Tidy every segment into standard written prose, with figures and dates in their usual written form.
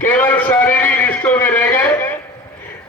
केवल शारीरिक रिश्तों में रह गए,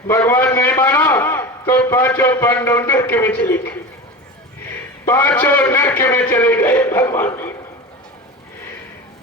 भगवान नहीं माना तो पांचों पांडव नरक में चले गए, पांचों नरक में चले गए, भगवान नहीं।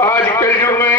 आज कलयुग में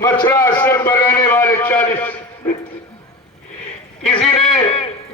मथुरा आश्रम पर रहने वाले 40 किसी ने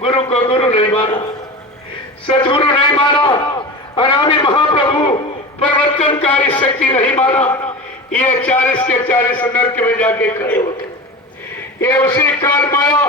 गुरु को गुरु नहीं माना, सदगुरु नहीं माना, अनामि महाप्रभु परिवर्तनकारी शक्ति नहीं माना। ये 40 के 40 नरक में जाके खड़े होते। ये उसी काल माया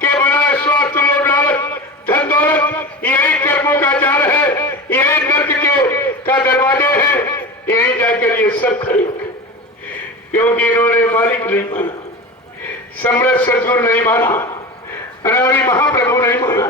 के बनाए स्वार्थ लोभ लालच धन दौलत, यही कर्मों का जाल है, यही नरक का दरवाजे हैं, यही जाकर ये सब खड़े होते। क्योंकि इन्होंने मालिक नहीं माना, सम्राट सदगुरु नहीं माना, अनामि महाप्रभु नहीं माना।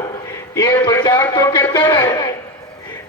ये प्रचार तो करते रहे,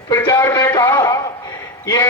प्रचार में कहा ये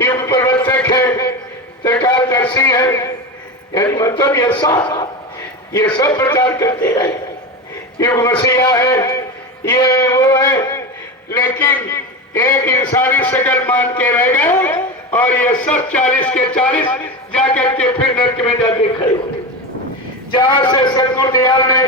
युग प्रवर्तक है, त्रिकालदर्शी है, यानी मतलब ये सब प्रचार करते रहे, युग मसीहा है, ये वो है, लेकिन एक इंसानी शकल मान के रह गए और ये सब 40 के 40 जाकर के फिर नरक में जाके खड़े हो गए। जहां से सदगुरु दयाल ने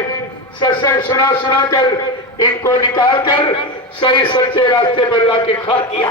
सत्संग सुना कर इनको निकाल कर सही सच्चे रास्ते पर लाके खा दिया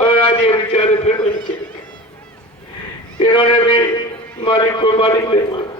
और आज ये बेचारे फिर वही चले गए। इन्होंने भी मालिक को मालिक नहीं माना,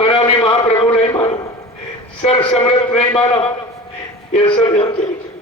अनामि महाप्रभु नहीं माना, सर्व समृद्ध नहीं माना, ये सब यहाँ चले गए।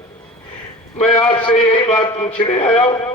मैं आपसे यही बात पूछने आया हूं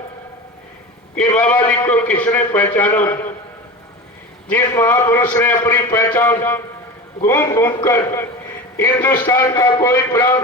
कि बाबा जी को किसने पहचाना? जिस महापुरुष ने अपनी पहचान घूम घूम कर हिंदुस्तान का कोई प्रांत,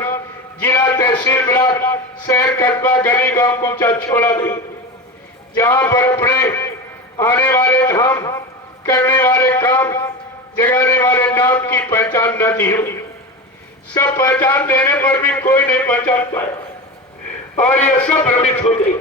जिला, तहसील, ब्लॉक, शहर, कस्बा, गली, गांव पहुंचा छोड़ा नहीं, जहां पर अपने आने वाले धाम, करने वाले काम, जगाने वाले नाम की पहचान न दी हुई। सब पहचान देने पर भी कोई नहीं पहचान पाया और ये सब भ्रमित हो गई,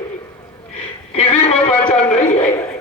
किसी को पहचान नहीं है।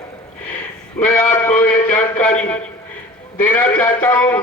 मैं आपको ये जानकारी देना चाहता हूं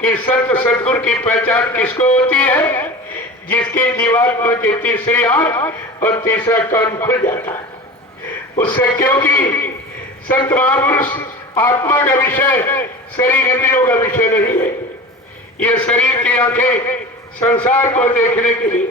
कि संत सदगुरु की पहचान किसको होती है? जिसकी जीवात्मा की तीसरी आंख और तीसरा कान खुल जाता है उससे, क्योंकि संत महापुरुष आत्मा का विषय, शरीर इंद्रियों का विषय नहीं है। ये शरीर की आंखें संसार को देखने के लिए,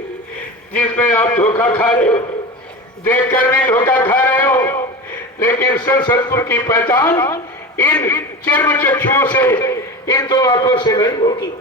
जिसमें आप धोखा खा रहे हो, देखकर भी धोखा खा रहे हो, लेकिन संत सदगुरु की पहचान इन चर्म चक्षुओं से, इन दो आंखों से नहीं होगी।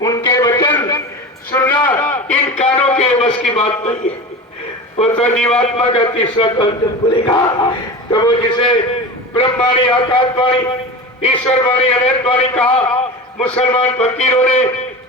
उनके वचन सुनना इन कानों के बस की बात नहीं है। वो तो जीवात्मा का तीसरा कान जब खुलेगा तो वो जिसे ब्रह्मवाणी, आकाशवाणी, ईश्वरवाणी, अनंतवाणी कहा, मुसलमान फकीरों ने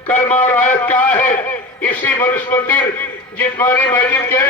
कलमा और आयत कहा है, इसी मनुष्य मंदिर जिस्मानी मस्जिद के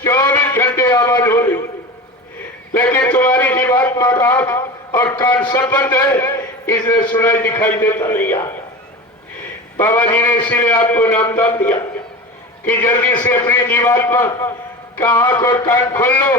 24 घंटे आवाज हो रही, लेकिन तुम्हारी जीवात्मा का आंख और कान सब बंद है, इसलिए सुनाई दिखाई देता नहीं आ। बाबा जी ने इसीलिए आपको नामदान दिया कि जल्दी से अपनी जीवात्मा का आंख और कान खोल लो,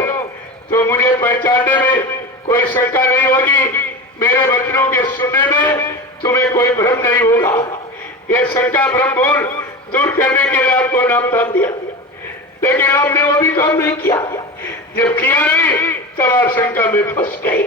तो मुझे पहचानने में कोई शंका नहीं होगी, मेरे वचनों के सुनने में तुम्हें कोई भ्रम नहीं होगा। ये शंका भ्रम दूर करने के लिए आपको नामदान दिया, लेकिन आपने वो भी काम नहीं किया। जब किया नहीं तब आप शंका में फंस गए।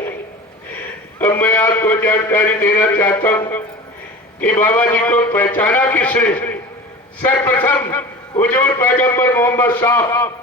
अब मैं आपको जानकारी देना चाहता हूं कि बाबा जी को पहचाना किसने? सर्वप्रथम हुजूर पैगंबर मोहम्मद साहब,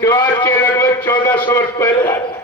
जो आज के लगभग 1400 वर्ष पहले आए,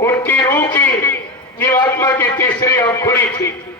उनकी रूह की जीवात्मा की तीसरी आंख खुली थी,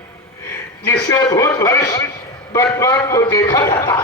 जिससे भूत भविष्य वर्तमान को देखा जाता।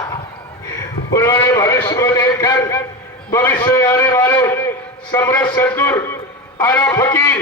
उन्होंने भविष्य को देखकर भविष्य में आने वाले समृद्ध सदगुरु, आला फकीर,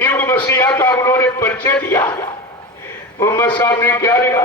युग मसीहा का उन्होंने परिचय दिया। मोहम्मद साहब ने क्या लिखा?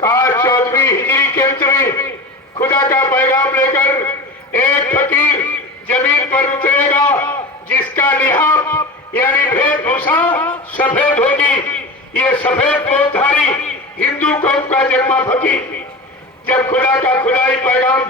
कहा 14वीं हिजरी के अंत में खुदा का पैगाम लेकर एक फकीर जमीन पर उतरेगा, जिसका लिहाफ यानी वेशभूषा सफेद होगी। ये सफेद पोतधारी हिंदू कौम का जन्मा फकीर जब खुदा का खुदाई पैगाम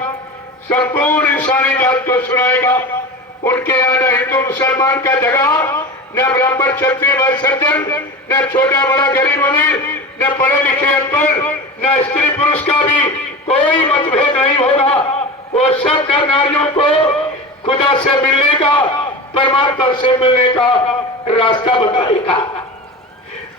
संपूर्ण इंसानी जात को सुनाएगा, उनके यहाँ न हिंदू मुसलमान का झगड़ा, न ब्राह्मण क्षत्रिय व सज्जन, न छोटा बड़ा गरीब अमीर, न पढ़े लिखे अनपढ़, न स्त्री पुरुष का भी कोई मतभेद नहीं होगा। वो सब नर नारियों को खुदा से मिलने का, परमात्मा से मिलने का रास्ता बताएगा।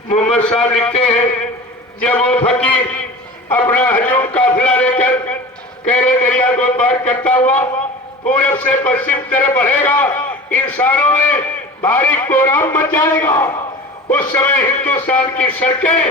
मोहम्मद साहब लिखते हैं, जब वो फकीर अपना हजूम काफिला लेकर कहरे दरिया को पार करता हुआ पूरब से पश्चिम तरफ बढ़ेगा, इंसानों में भारी कोहराम मच जाएगा। उस समय हिंदुस्तान की सड़कें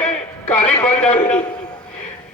काली पड़ जाएंगी।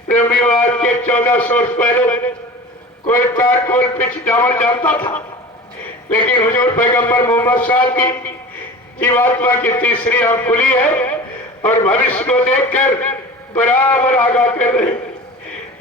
प्रेमियों, आज के 1400 वर्ष पहले कोई तारकोल पिच डामर जानता था, लेकिन हुजूर पैगंबर मोहम्मद साहब की जीवात्मा की तीसरी आंख खुली है और भविष्य को देखकर बराबर आगाह कर रहे।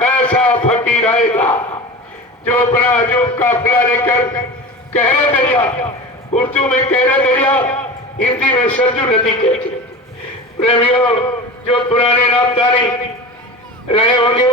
ऐसा फकीर आएगा जो अपना हजूम काफिला लेकर कहरे दरिया, उर्दू में कहरे दरिया, हिंदी में सरजू नदी कहते। प्रेमियों, जो पुराने नामधारी रहे होंगे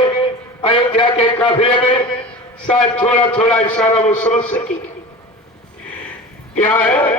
अयोध्या के काफिले में, शायद थोड़ा थोड़ा इशारा वो समझ सकेंगे। क्या है?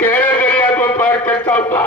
कहरे दरिया को पार करता हुआ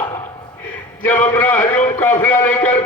जब अपना हजूम काफिला लेकर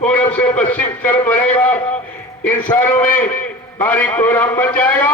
पूरब से पश्चिम तरफ बढ़ेगा, इंसानों में भारी कोहराम बन जाएगा।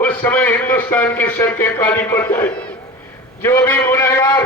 उस समय हिंदुस्तान की सड़कें काली पड़ जाएगी। जो भी गुनहगार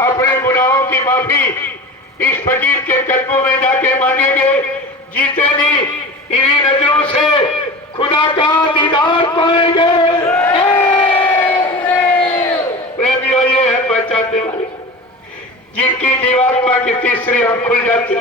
अपने गुनाहों की माफी इस फकीर के कदमों में जाके मांगेंगे, जीते जी इन्हीं नजरों से खुदा का दीदार पाएंगे। प्रेमियों, ये है पहचानने वाले जिनकी जीवात्मा की तीसरी आंख खुल जाती,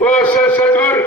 वो सदगुरु,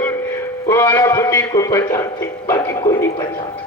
वो आला फकीर को पहचानते, बाकी कोई नहीं पहचानता।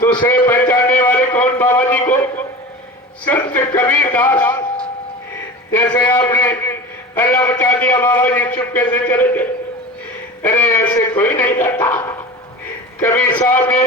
दूसरे पहचानने वाले कौन? बाबा जी को, संत कबीर दास। जैसे आपने अल्लाह बचा दिया, बाबा जी चुपके से चले गए। अरे ऐसे कोई नहीं करता। कबीर साहब ने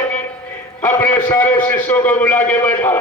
अपने सारे शिष्यों को बुला के बैठा,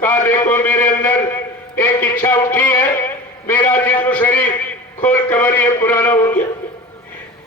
कहा देखो मेरे अंदर एक इच्छा उठी है, मेरा जिस्म शरीर खोल कबर ये पुराना हो गया,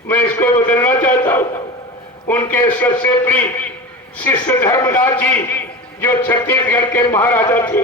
मैं इसको बदलना चाहता हूँ। उनके सबसे प्रिय शिष्य धर्मदास जी, जो छत्तीसगढ़ के महाराजा थे,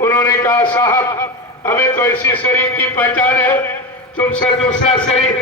उन्होंने कहा साहब हमें तो इसी शरीर की पहचान है, तुम सर दूसरा शरीर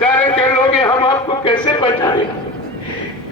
धारण कर लोगे, हम आपको कैसे पहचाने?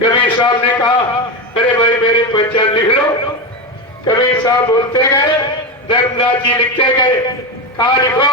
कबीर साहब ने कहा अरे भाई मेरी पहचान लिख लो। कबीर साहब बोलते गए, धर्मदास जी लिखते गए, कहा लिखो,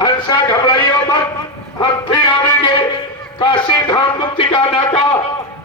हंसा घबराइयो मत, हम फिर आवेंगे, काशी धाम मुक्ति का नाका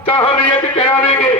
तो हम यज्ञ करावेंगे।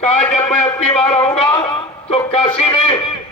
कहा जब मैं अपनी बार आऊंगा तो काशी में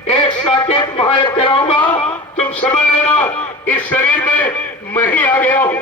एक साकेत महायज्ञ कराऊंगा, तुम समझ लेना इस शरीर में मैं ही आ गया हूँ।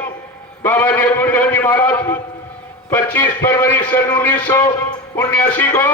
बाबा जगमुंडा जी महाराज 25 फरवरी सन 1979 को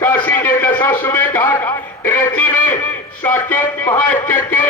काशी के दशाश्वमेध घाट रेती में साकेत महायज्ञ करके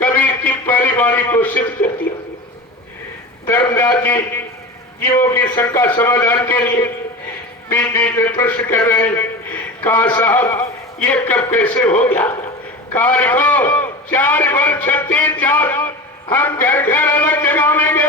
कबीर की पहली वाणी को सिद्ध कर दिया। धर्मदास जी जीवों की शंका समाधान के लिए बीच बीच में प्रश्न कर रहे हैं। कहा साहब ये कब कैसे हो गया? कहा लिखो, 4 वर्ष 36 जात हम घर घर अलग जगावेंगे।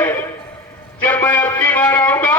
जब मैं अपनी बार आऊंगा,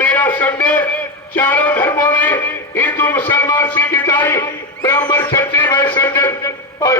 मेरा संदेश चारों धर्मों में, हिंदू मुसलमान सिख ईसाई ब्राह्मण क्षत्रिय वैश्य सज्जन और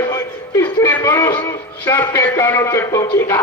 स्त्री पुरुष सबके कानों तक पहुंचेगा।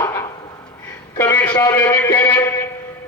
कबीर साहब ये भी कह रहे,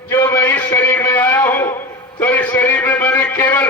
जो मैं इस शरीर में आया हूँ तो इस शरीर में मैंने केवल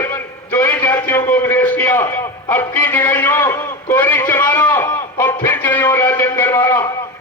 2 ही जातियों को उपदेश किया, अब की जगहों कोरी चमारा और फिर जगहों राजन करवाना।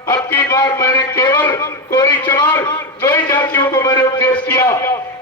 अब की बार मैंने केवल कोरी चमार 2 ही जातियों को मैंने उपदेश किया।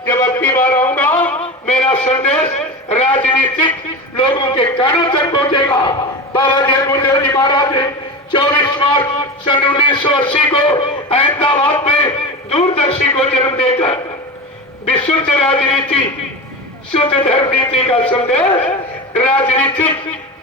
जब अब की बार आऊंगा, मेरा संदेश राजनीतिक लोगों के कानों तक पहुंचेगा। बाबा जगमुंडा जी महाराज ने 24 मार्च सन 1980 को अहमदाबाद में दूरदर्शी को जन्म देकर विशुद्ध राजनीति, शुद्ध धर्म नीति का संदेश राजनीतिक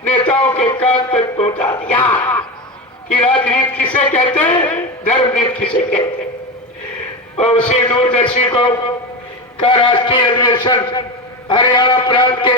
नेताओं के कान तक पहुंचा दिया कि राजनीति किसे कहते हैं, धर्म नीति किसे कहते हैं। और उसी दूरदर्शी को का राष्ट्रीय अधिवेशन हरियाणा प्रांत के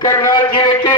करनाल जिले के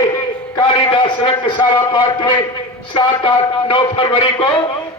कालिदास रंगशाला पार्क में 7, 8, 9 फरवरी को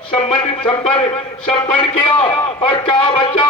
संपन्न किया और कहा बच्चा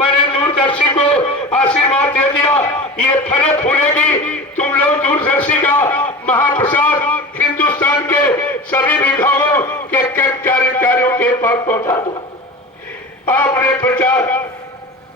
मैंने दूरदर्शी को आशीर्वाद दे दिया, ये फले फूलेगी, तुम लोग दूरदर्शी का महाप्रसाद हिंदुस्तान के सभी विभागों के कर्मचारियों के पास पहुंचा दो। आपने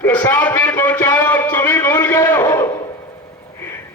प्रसाद भी पहुंचाया, तुम ही भूल गए हो,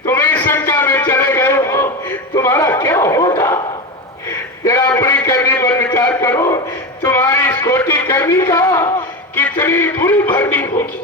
तुम ही शंका में चले गए हो, तुम्हारा क्या होगा? जरा अपनी करनी पर विचार करो, तुम्हारी इस खोटी करनी का कितनी बुरी भरनी होगी,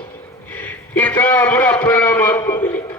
इतना बुरा परिणाम आपको मिलेगा।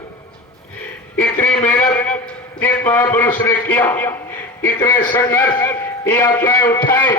इतनी मेहनत जिस महापुरुष ने किया, इतने संघर्ष यात्राएं उठाए,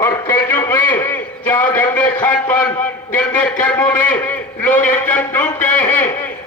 और कलयुग में जहाँ गंदे खान पान, गंदे कर्मों में लोग एकदम डूब गए हैं,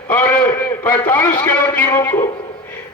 और 45 करोड़ जीवों को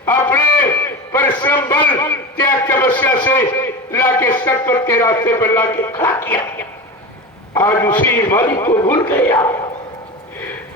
अपने परिश्रम बल, त्याग, तपस्या से लाके सत्पथ के रास्ते पर लाके खड़ा किया, आज उसी मालिक को भूल गए आप।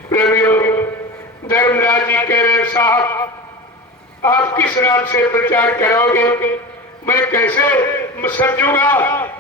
प्रभु धर्मराज जी कह रहे, साहब आप किस नाम से प्रचार कराओगे? मैं कैसे समझूंगा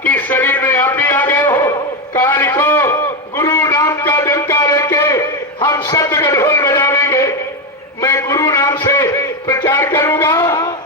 कि शरीर में आप भी आ गए हो? कहा लिखो, गुरु नाम का डंका लेके हम सत्य का ढोल बजावेंगे। मैं गुरु नाम से प्रचार करूंगा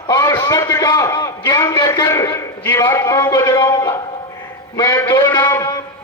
और सत्य का ज्ञान देकर जीवात्माओं को जगाऊंगा। मैं दो नाम,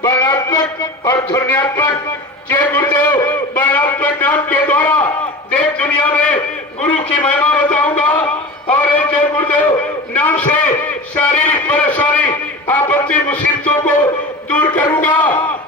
वर्णात्मक और ध्वन्यात्मक, जय गुरुदेव वर्णात्मक नाम के द्वारा देश दुनिया में गुरु की महिमा बताऊंगा, और जय गुरुदेव नाम से शारीरिक परेशानी, आपत्ति, मुसीबतों को दूर करूंगा,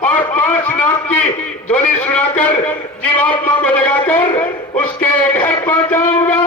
और 5 नाम की ध्वनि सुनाकर जीवात्मा को जगाकर उसके घर पहुंचाऊंगा।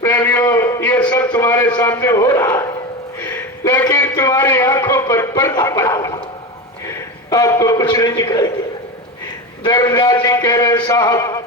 प्रेमियों, ये सब तुम्हारे सामने हो रहा है, लेकिन तुम्हारी आंखों पर पर्दा पड़ा हुआ, आपको कुछ नहीं दिखाई दे। धर्मराज जी कह रहे, साहब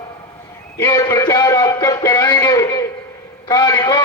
ये प्रचार आप कब कराएंगे? काल को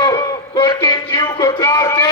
कोटि जीव को त्रास दे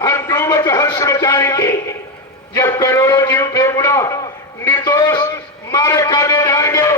हम डूबत हर्ष बचाएंगे। जब करोड़ों जीव बेगुनाह निर्दोष मारे काटे जाएंगे,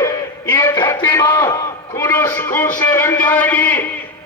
ये धरती माँ खून से रंग जाएगी,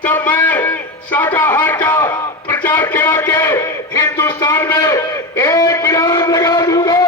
तब मैं शाकाहार का प्रचार करा के हिंदुस्तान में एक विराम लगा दूंगा।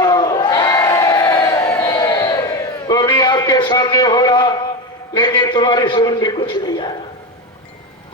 वो भी आपके सामने हो रहा, लेकिन तुम्हारी समझ में कुछ नहीं आ रहा,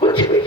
कुछ भी।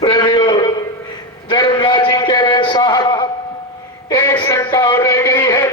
प्रेमियों, धर्मराज जी कह रहे, साहब एक शंका और रह गई है,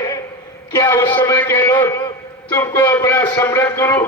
क्या उस समय के लोग तुमको अपना समृद्ध गुरु,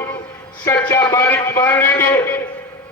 सच्चा मालिक मान लेंगे?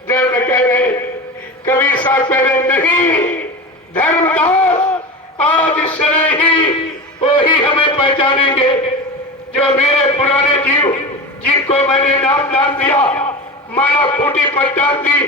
धर्म कह रहे, कभी साल पहले नहीं, धर्मदास आज से ही वही हमें पहचानेंगे, जो मेरे पुराने जीव जिनको मैंने नाम दान दिया, माला खूंटी पर डाल दी,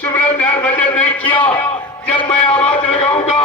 सुमरन ध्यान भजन नहीं किया, जब मैं आवाज लगाऊंगा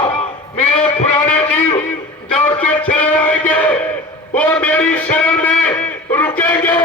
मेरे पुराने जीव दौड़ते चले आएंगे, वो मेरी शरण में रुकेंगे।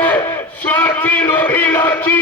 स्वार्थी लोभी लालची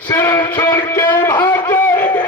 शरण छोड़ के भाग जाएंगे।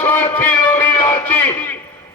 स्वार्थी लोभी लालची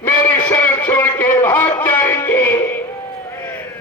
मेरी शरण छोड़ के भाग जाएंगे।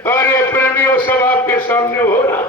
अरे प्रेमियों, सब आपके सामने हो रहा,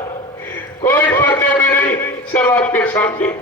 कोई पर्दे में नहीं, सब आपके सामने।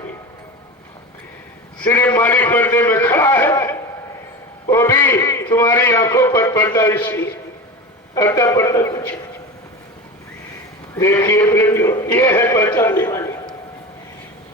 सिर्फ मालिक पर्दे में खड़ा है, वो भी तुम्हारी आंखों पर पर्दा, इसलिए अर्धा पर्दा कुछ। देखिए प्रेमियों, ये है पहचानने वाले,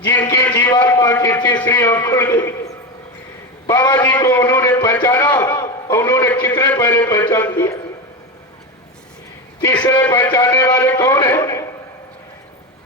जिनकी जीवात्मा की तीसरी आंख खुल गई। बाबा जी को उन्होंने पहचाना, और उन्होंने कितने पहले पहचान दिया। तीसरे पहचानने वाले कौन है?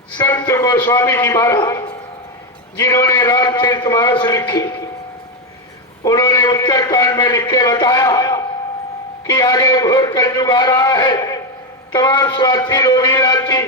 संत गोस्वामी जी महाराज, जिन्होंने रामचरितमानस लिखी। उन्होंने उत्तरकांड में लिख के बताया कि आगे घोर कलयुग आ रहा है, तमाम स्वार्थी लोभी लालची,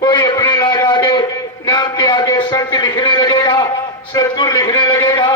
कोई अपने नाम आगे, नाम के आगे संत लिखने लगेगा, सतगुरु लिखने लगेगा,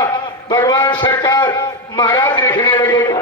भगवान सरकार महाराज लिखने लगेगा।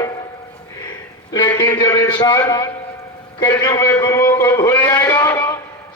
लेकिन जब इंसान कलयुग में गुरुओं को भूल जाएगा,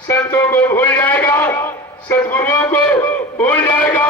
संतों को भूल जाएगा, सदगुरुओं को भूल जाएगा,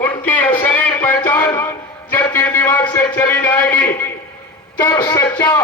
उनकी असली पहचान जब दिमाग से चली जाएगी, तब सच्चा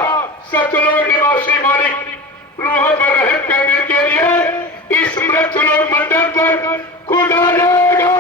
सतलोक निवासी मालिक रूहों पर रहम करने के लिए इस मृत्युलोक मंडल पर खुद आ जाएगा।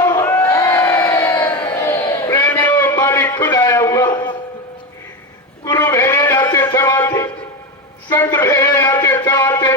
प्रेमियों, मालिक खुद आया हुआ। गुरु भेजे जाते थमाते, संत भेजे जाते थमाते,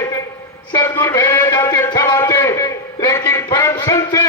सदगुरु भेजे जाते थमाते, लेकिन परम संत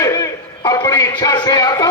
अपनी इच्छा से आता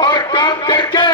और काम करके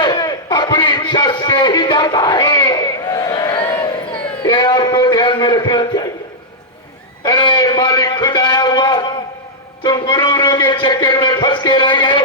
अपनी इच्छा से ही जाता है। ये आपको ध्यान में रखना चाहिए। अरे मालिक खुद आया हुआ, तुम गुरु के चक्कर में फंस के रह गए,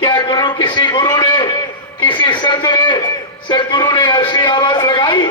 क्या किसी गुरु ने, किसी संत ने, सदगुरु ने ऐसी आवाज लगाई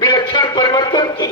विलक्षण परिवर्तन की,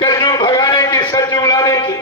कलयुग भगाने की, सत्युग लाने की,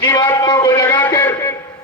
जीवात्मा को लगाकर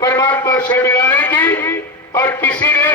परमात्मा से मिलाने की। और किसी ने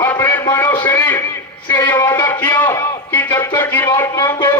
अपने मानव शरीर से यह वादा किया कि जब तक जीवात्माओं को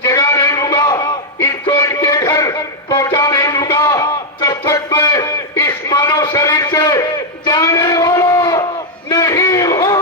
जगा नहीं लूंगा, इनको इनके घर पहुंचा नहीं लूंगा, तब तक मैं इस मानव शरीर से जाने वाला नहीं हूं।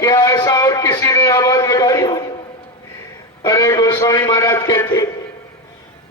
क्या ऐसा और किसी ने आवाज लगाई? अरे गोस्वामी महाराज कहते,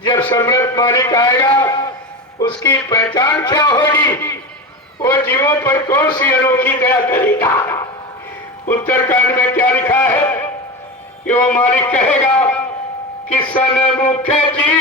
जब सम्राट मालिक आएगा उसकी पहचान क्या होगी? वो जीवों पर कौन सी अनोखी दया करेगा? उत्तरकांड में क्या लिखा है कि वो मालिक कहेगा कि सन्मुख जी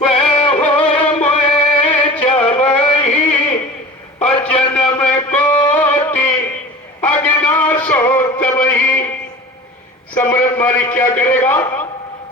वह हो मोए जबहि अजन्म कोटि अग्ना सो तबहि। सम्राट मालिक क्या करेगा?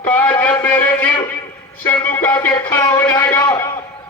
कहा जब मेरे जीव सन्मुख आके खड़ा हो जाएगा,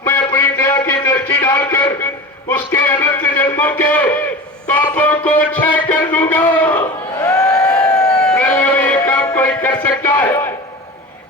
मैं अपनी दया की दृष्टि डालकर उसके अनंत जन्मों के पापों को क्षय कर दूंगा। ये काम कोई कर सकता है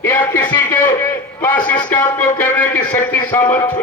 या किसी के पास इस काम को करने की शक्ति सामर्थ्य?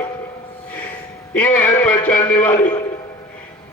ये है पहचानने वाले,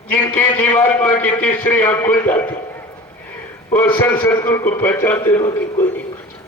जिनकी जीवात्मा की तीसरी आंख खुल जाती, वो संत सदगुरु को पहचानते हो कि कोई नहीं पहचान।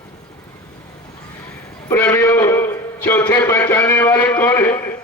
प्रभु चौथे पहचानने वाले कौन है?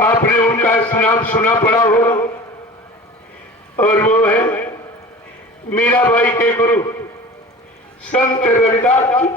आपने उनका नाम सुना पड़ा होगा, और वो है मीराबाई के गुरु संत रविदास जी।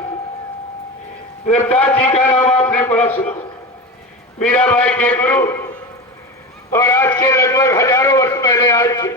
रविदास जी का नाम आपने बड़ा सुना। मीराबाई के गुरु, और आज के लगभग हजारों वर्ष पहले आए थे।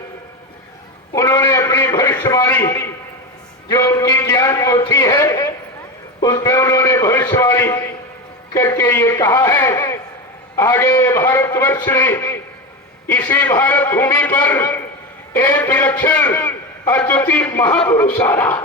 उन्होंने अपनी भविष्यवाणी, जो उनकी ज्ञान पोथी है, उसमें उन्होंने भविष्यवाणी करके ये कहा है, आगे भारतवर्ष में इसी भारत भूमि पर एक विलक्षण अद्वितीय महापुरुष आ रहा,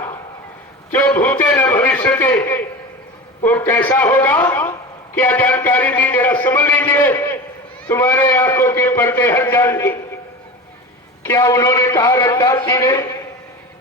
जो भूते न भविष्यते। वो कैसा होगा? क्या जानकारी दी, जरा समझ लीजिए, तुम्हारे आंखों के पर्दे हट जाएंगे। क्या उन्होंने कहा रविदास जी ने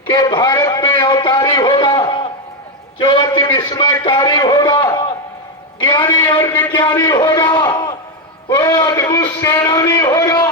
कि भारत में अवतारी होगा जो अति विस्मयकारी होगा, ज्ञानी और विज्ञानी होगा, वो अद्भुत सेनानी होगा।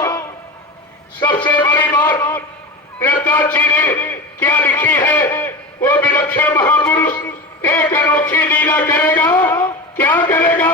सबसे बड़ी बात रविदास जी ने क्या लिखी है? वो विलक्षण महापुरुष एक अनोखी लीला करेगा। क्या करेगा?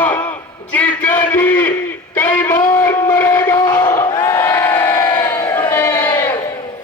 जीते जी कई बार मरेगा।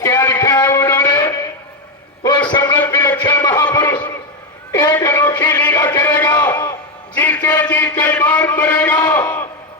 क्या लिखा है उन्होंने? वो सम्राट विलक्षण महापुरुष एक अनोखी लीला करेगा, जीते जी कई बार मरेगा,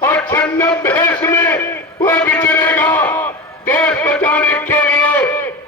और जन्नत भेष में वो विचरेगा। देश बचाने के लिए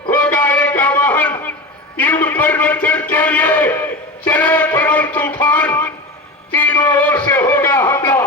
होगा एक आवाहन, युग परिवर्तन के लिए चले प्रबल तूफान, तीनों ओर से होगा हमला।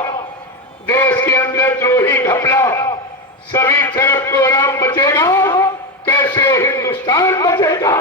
देश के अंदर द्रोही घपला, सभी तरफ को राम बचेगा, कैसे हिंदुस्तान बचेगा?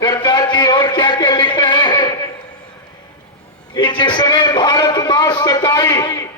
रविदास जी और क्या क्या लिख रहे हैं कि जिसने भारत मां सताई,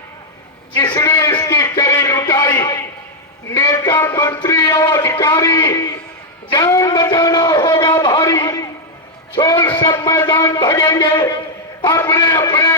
जिसने इसकी करी लुटाई, नेता मंत्री और अधिकारी, जान बचाना होगा भारी, छोड़ सब मैदान भगेंगे, अपने अपने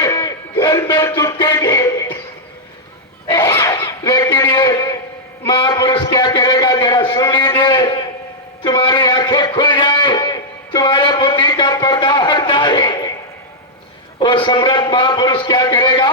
घर में चुकेंगे। लेकिन ये महापुरुष क्या करेगा? जरा सुन लीजिए, तुम्हारी आंखें खुल जाए, तुम्हारे बुद्धि का पर्दा हट जाए। और सम्राट महापुरुष क्या करेगा?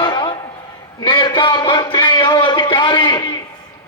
नेता मंत्री और अधिकारी,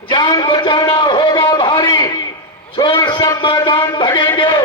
जान बचाना होगा भारी, छोड़ सब मैदान भगेंगे,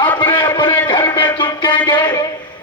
अपने अपने घर में चुकेंगे।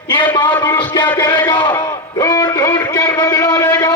ये महापुरुष क्या करेगा? ढूंढ ढूंढ कर बदला लेगा,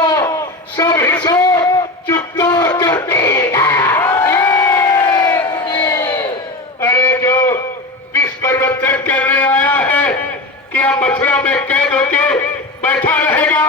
सब हिसाब चुकता कर देगा। अरे जो विश्व परिवर्तन करने आया है, क्या मथुरा में कैद होके बैठा रहेगा?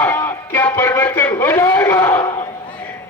क्या परिवर्तन हो जाएगा?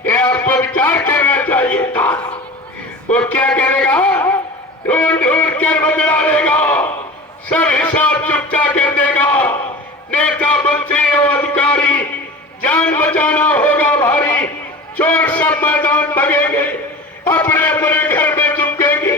ये आपको विचार करना चाहिए था। वो क्या करेगा? ढूंढ ढूंढ कर बदला लेगा, सब हिसाब चुकता कर देगा। नेता मंत्री और अधिकारी, जान बचाना होगा भारी, चोर सब मैदान भगेंगे, अपने अपने घर में चुपकेंगे,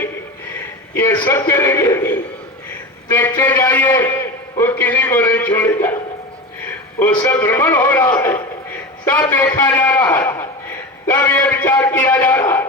ये सब करेंगे। देखते जाइए, वो किसी को नहीं छोड़ेगा। वो सब भ्रमण हो रहा है, सब देखा जा रहा है, सब ये विचार किया जा रहा है,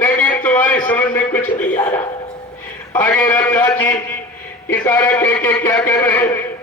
लेकिन तुम्हारी समझ में कुछ नहीं आ रहा। आगे रविदास जी इशारा करके क्या कर रहे हैं,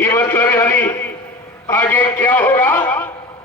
ये मतलब यानी आगे क्या होगा,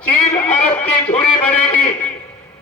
चीन अरब की धुरी बनेगी,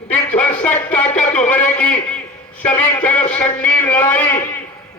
विध्वंसक ताकत उभरेगी, सभी तरफ संगीन लड़ाई,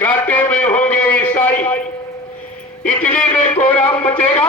घाटे में होंगे ईसाई, इटली में कोहराम मचेगा,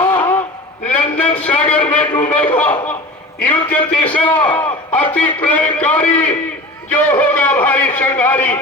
लंदन सागर में डूबेगा, युद्ध तीसरा अति प्रलयकारी जो होगा भारी संहारी।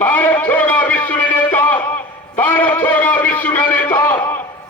भारत होगा विश्व विजेता, भारत होगा विश्व का नेता,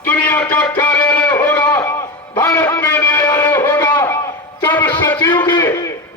दुनिया का कार्यालय होगा, भारत में न्यायालय होगा, तब सतयुग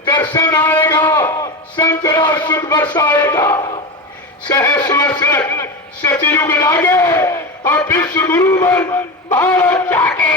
दर्शन आएगा, संत राज सुख बरसाएगा। सहस वर्ष सतयुग लागे और विश्व गुरु बन भारत जागे।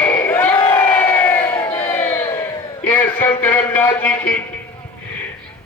ये संत रविदास जी की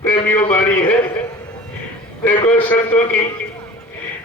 प्रेमियों वाणी है। देखो संतों की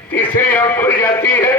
तीसरी आंख खुल जाती है,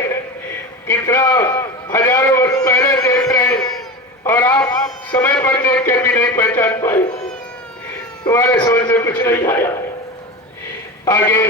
कितना हजारों वर्ष पहले देख रहे हैं और आप समय पर देख कर भी नहीं पहचान पाए, तुम्हारे समझ में कुछ नहीं आया। आगे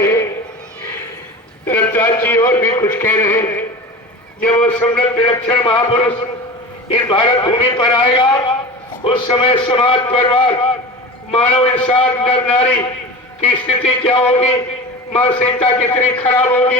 रविदास जी और भी कुछ कह रहे हैं, जब वो सम्राट विलक्षण महापुरुष इस भारत भूमि पर आएगा, उस समय समाज, परिवार, मानव इंसान, नर नारी की स्थिति क्या होगी, मानसिकता कितनी खराब होगी,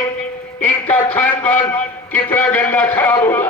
इनका खान पान कितना गंदा खराब होगा।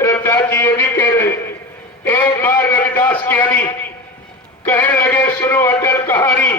रविदास जी ये भी कह रहे हैं, एक बार रविदास ज्ञानी कहने लगे, सुनो अटल कहानी,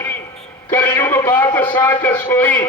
कलयुग बात साच सोई,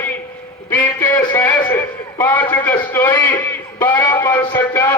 बीते सहस 5 10 दोई, 12 5 17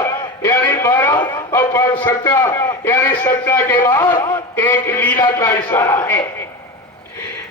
यानी 12 और 5 17 यानी 17 के बाद एक लीला का इशारा है।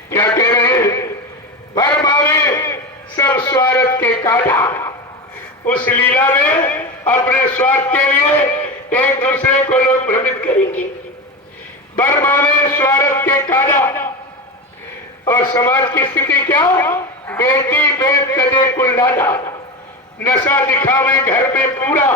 क्या कह रहे हैं, भरमावे सब स्वार्थ के काटा, उस लीला में अपने स्वार्थ के लिए एक दूसरे को लोग भ्रमित करेंगे। भरमावे स्वार्थ के काटा, और समाज की स्थिति क्या, बेटी बेट कदे कुल्लादा, नशा दिखावे घर में पूरा,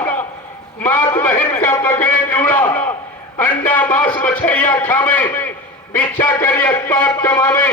मात बहन का पकड़े जूड़ा, अंडा मांस मछलिया खावे, भिक्षा करी उत्पाद कमावे,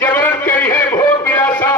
जबरन करी है भोग विलासा,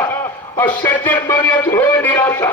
और सज्जन बनियत हो निराशा।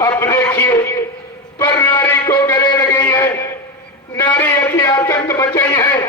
अब देखिए, पर नारी को गले लगी है, नारी अति आतंक मचाई है,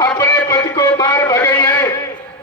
अपने पति को मार भगई है,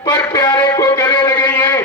पर प्यारे को गले लगी है,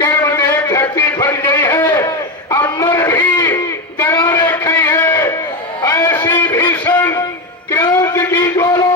कर्म देख धरती फट गई है, अमर भी दरारे खाई है, ऐसी भीषण क्रांति की ज्वाला,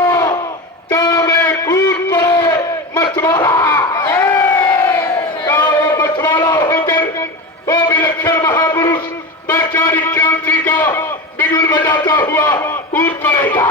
तामे कूद पड़े मतवाला। वो मतवाला होकर वो विलक्षण महापुरुष वैचारिक क्रांति का बिगुल बजाता हुआ कूद पड़ेगा।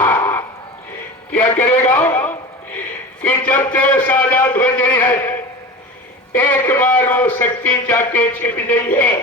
क्या करेगा कि जब देश आजाद हो गई है, एक बार वो शक्ति जाके छिप गई है,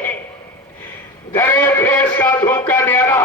धरे भेद साधु का न्यारा,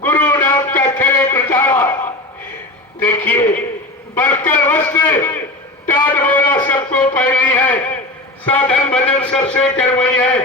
गुरु नाम का करे प्रचारा। देखिए, बलकर वस्त्र टाट बोरा सबको पहनी है, साधन भजन सबसे करवाई है,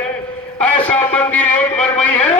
ऐसा मंदिर एक बनवाई है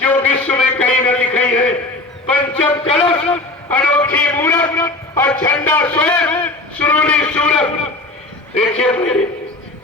जो विश्व में कहीं न दिखाई है। पंचम कलश, अनोखी मूरत और झंडा स्वयं सुरूली सूरत। देखिए,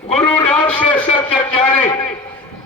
गुरु नाम से सब जग जाने,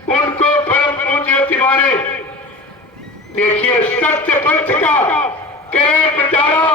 उनको परम पूज्य माने। देखिए, सत्य पंथ का करे प्रचारा,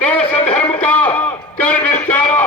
देश धर्म का कर विस्तारा,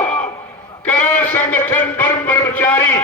करे संगठन बन ब्रह्मचारी,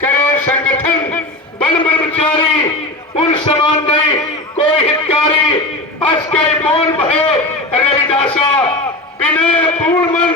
करे संगठन बन ब्रह्मचारी, उन समान नहीं कोई हितकारी, अस्कई मौन भय रविदासा, विनय पूर्ण मन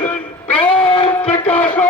प्रेम प्रकाशा।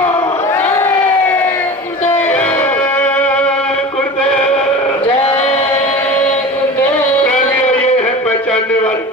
ये है पहचानने वाले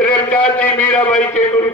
रविदास जी मीराबाई के गुरु।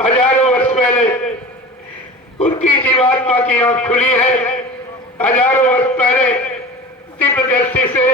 हजारों वर्ष पहले उनकी जीवात्मा की आंख खुली है, हजारों वर्ष पहले दिव्य दृष्टि से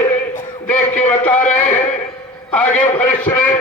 देख के बता रहे हैं, आगे भविष्य में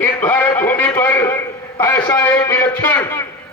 इस भारत भूमि पर ऐसा एक विलक्षण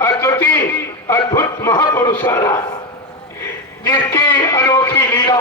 अद्वितीय अद्भुत महापुरुष आ रहा, जिसकी अनोखी लीला,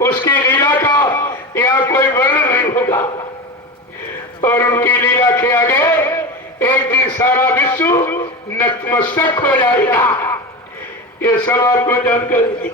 उसकी लीला का यहाँ कोई वर्णन नहीं होगा। और उनकी लीला के आगे एक दिन सारा विश्व नतमस्तक हो जाएगा। ये सब आपको जानकारी दी,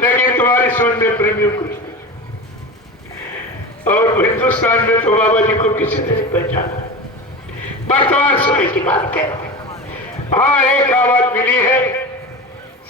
लेकिन तुम्हारी समझ में प्रेमियों कुछ नहीं। और हिंदुस्तान में तो बाबा जी को किसी ने नहीं पहचाना। वर्तमान समय की बात कह रहा हूं। हाँ, एक आवाज मिली है,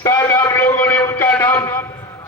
शायद आप लोगों ने उनका नाम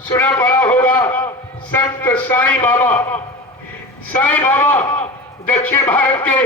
सुना पड़ा होगा, संत साईं बाबा। साईं बाबा दक्षिण भारत के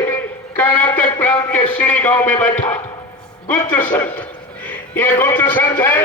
कर्नाटक प्रांत के श्री गांव में बैठा गुप्त संत। ये गुप्त संत है,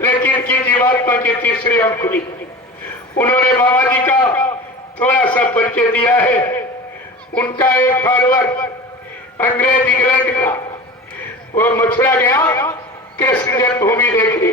लेकिन की जीवात्मा की तीसरी आंख खुली। उन्होंने बाबा जी का थोड़ा सा परिचय दिया है। उनका एक फॉलोअर अंग्रेज इंग्लैंड का, वो मथुरा गया कृष्ण जन्मभूमि देखने।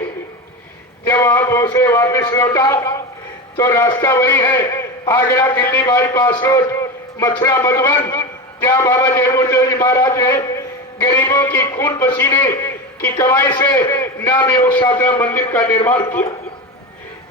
जब वहां से वापस लौटा तो रास्ता वही है, आगरा दिल्ली बाईपास रोड, मथुरा मधुबन, जहाँ बाबा जय गुरुदेव जी महाराज ने गरीबों की खून पसीने की कमाई से नाम योग साधना मंदिर का निर्माण किया।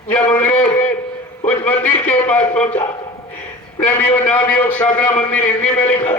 जब अंग्रेज उस मंदिर के पास पहुंचा, प्रेमियों, नाम योग साधना मंदिर हिंदी में लिखा,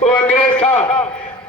वो अंग्रेज था,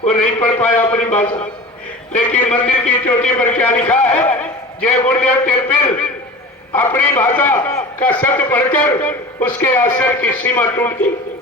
वो नहीं पढ़ पाया अपनी भाषा, लेकिन मंदिर की चोटी पर क्या लिखा है, जय गुरुदेव टेम्पल। अपनी भाषा का शब्द पढ़कर उसके आश्रय की सीमा टूट गई।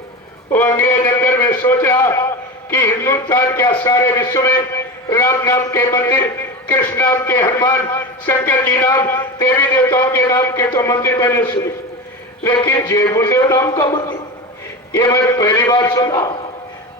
वो अंग्रेज अंदर में सोच रहा कि हिंदुस्तान के सारे विश्व में राम नाम के मंदिर, कृष्ण नाम के हनुमान, शंकर जी नाम, देवी देवताओं के नाम के तो मंदिर मैंने सुने, लेकिन जय गुरुदेव नाम का मंदिर ये मैं पहली बार सुना,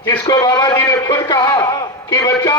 जिसको बाबा जी ने खुद कहा कि बच्चा,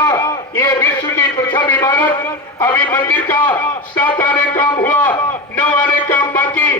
ये विश्व की प्रथम इमारत, अभी मंदिर का 7 आने काम हुआ, 9 आने काम बाकी।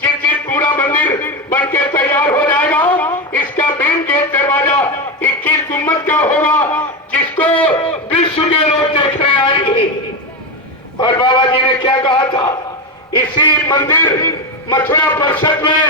जिस दिन पूरा मंदिर बनके तैयार हो जाएगा, इसका मेन गेट दरवाजा 21 गुम्बद का होगा, जिसको विश्व के लोग देखने आएंगे। और बाबा जी ने क्या कहा था, इसी मंदिर मथुरा परिषद में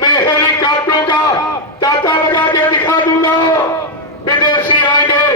मैं हेलीकॉप्टरों का तांता लगा के दिखा दूंगा, विदेशी आएंगे,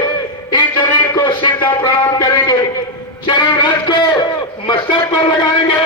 इस जमीन को सीधा प्रणाम करेंगे, चरण रथ को मस्तक पर लगाएंगे,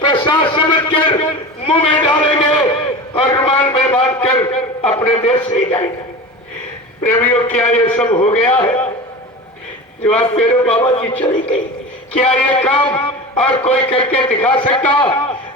प्रसाद समझकर मुंह में डालेंगे और रुमाल में बांधकर अपने देश ले जाएंगे। प्रेमियों, क्या ये सब हो गया है जो आप कह रहे हो बाबा जी चली गई? क्या ये काम और कोई करके दिखा सकता?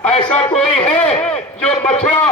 ऐसा कोई है जो मथुरा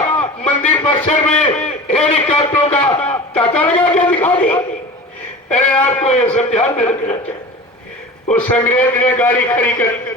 मंदिर परिसर में हेलीकॉप्टरों का तांता लगा के दिखा दी? अरे आपको ये सब ध्यान में रखना चाहिए। उस अंग्रेज ने गाड़ी खड़ी करी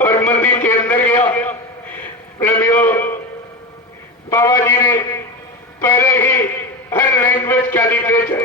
और मंदिर के अंदर गया। प्रेमियों, बाबा जी ने पहले ही हर लैंग्वेज का लिटरेचर,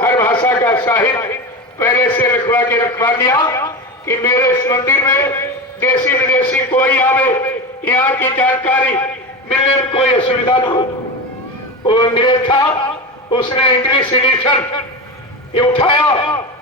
हर भाषा का साहित्य पहले से रखवा दिया कि मेरे इस मंदिर में देशी विदेशी कोई आवे, यहाँ की जानकारी मिलने में कोई असुविधा न हो। वो अंग्रेज था, उसने इंग्लिश एडिशन ये उठाया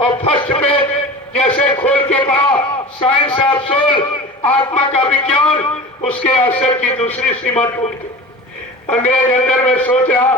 और फर्स्ट पेज जैसे खोल के पढ़ा, साइंस ऑफ सोल, आत्मा का विज्ञान, उसके असर की दूसरी सीमा टूट गई। अंग्रेज अंदर में सोच रहा,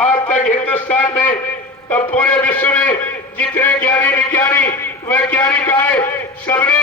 आज तक हिंदुस्तान में पूरे विश्व में जितने ज्ञानी विज्ञानी वैज्ञानिक आए, सबने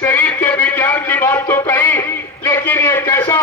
शरीर के विज्ञान की बात तो कही, लेकिन ये कैसा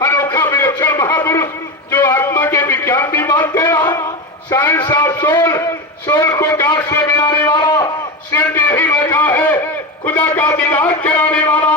अनोखा विलक्षण महापुरुष जो आत्मा के विज्ञान की बात कह रहा, साइंस ऑफ सोल, सोल को गांठ से मिलाने वाला, सिर यही बैठा है, खुदा का दीदार कराने वाला,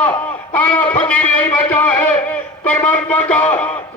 आला फकीर यही बैठा है, परमात्मा का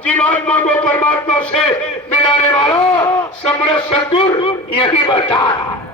जीवात्मा को परमात्मा से मिलाने वाला समरस सदगुरु यही बैठा है।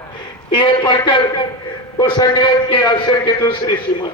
ये पढ़कर उस अंग्रेज के आश्रय की दूसरी सीमा,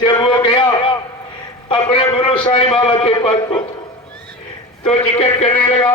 जब वो गया अपने गुरु साईं बाबा के पास पहुंचा तो जिक्र करने लगा,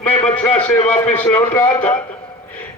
मैं मथुरा से वापस लौट रहा था,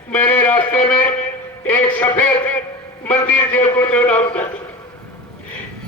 मैंने रास्ते में एक सफेद मंदिर जय गुरुदेव नाम का,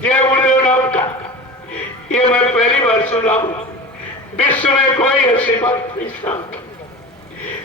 जय गुरुदेव नाम का, ये मैं पहली बार सुना हूं, विश्व में कोई ऐसी बात नहीं सुनी।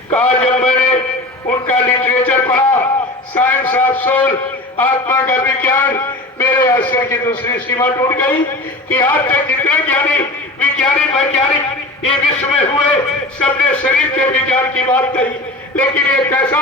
कहा जब मैंने उनका लिटरेचर पढ़ा, साइंस ऑफ सोल, आत्मा का विज्ञान, मेरे आश्चर्य की दूसरी सीमा टूट गई कि आज तक जितने ज्ञानी विज्ञानी वैज्ञानिक ये विश्व में हुए सबने शरीर के विज्ञान की बात कही, लेकिन एक ऐसा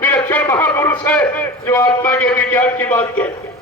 विलक्षण महापुरुष है जो आत्मा के विज्ञान की बात कहते हैं।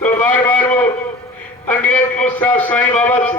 तो बार बार वो अंग्रेज पूछता साईं बाबा से,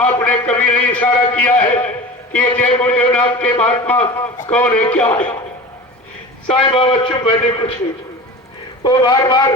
आपने कभी नहीं इशारा किया है कि ये जय गुरुदेव नाम के महात्मा कौन है, क्या है? साईं बाबा चुप बैठे, कुछ नहीं। वो बार बार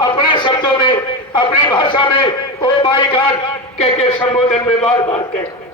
अपने शब्दों में, अपनी भाषा में ओ माय गॉड कह के संबोधन में बार बार कहते।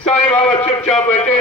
साईं बाबा चुपचाप बैठे,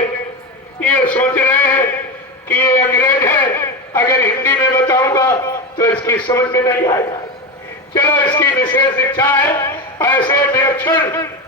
ये सोच रहे हैं कि ये अंग्रेज है, अगर हिंदी में बताऊंगा तो इसकी समझ में नहीं आएगा। चलो इसकी विशेष इच्छा है ऐसे विलक्षण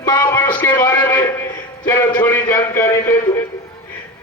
महापुरुष के बारे में, चलो थोड़ी जानकारी दे दो।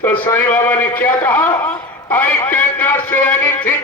तो साईं बाबा ने क्या कहा, I can not say anything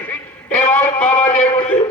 about Baba Jai Gurudev.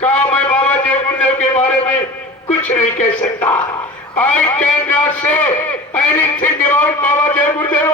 कहा मैं बाबा जय गुरुदेव के बारे में कुछ नहीं कह सकता। I can not say anything about Baba Jai Gurudev.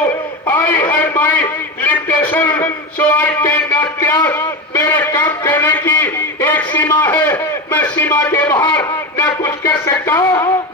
I have my limitation, so I can not त्याग। मेरे काम करने की एक सीमा है, मैं सीमा के बाहर न कुछ कर सकता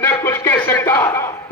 न कुछ कह सकता।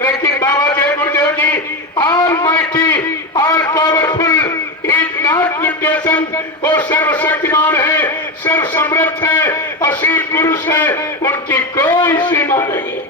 लेकिन Baba Jai Gurudev ji almighty, all powerful is not limitation. वो सर्वशक्तिमान है, सर्व समर्थ है, असीम पुरुष है, उनकी कोई सीमा नहीं है।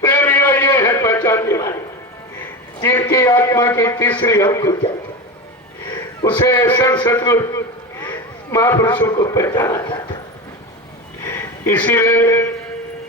प्रेमियों, ये है पहचानने वाले जिनकी आत्मा की तीसरी आंख खुल जाती है, उसे संत सतगुरु महापुरुषों को पहचाना जाता। इसीलिए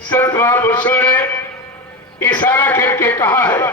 संत महापुरुषों ने इशारा करके कहा है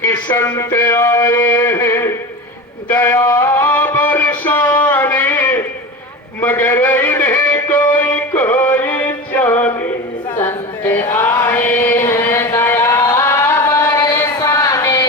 कि संत आए हैं दया बरसाने, मगर इन्हें कोई कोई जाने। संत आए हैं दया बरसाने,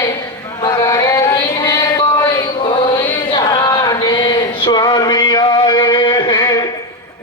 मगर इन्हें कोई कोई जाने। स्वामी आए हैं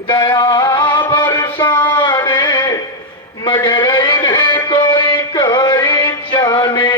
दया बरसाने, मगर इन्हें कोई कोई जाने।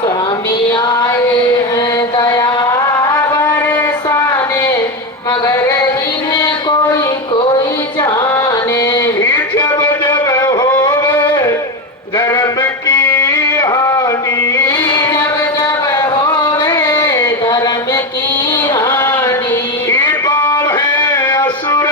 स्वामी आए हैं दया बरसाने, मगर इन्हें कोई कोई जाने। जब जब होवे धर्म की हानि, जब जब होवे धर्म की हानि। बाढ़े असुर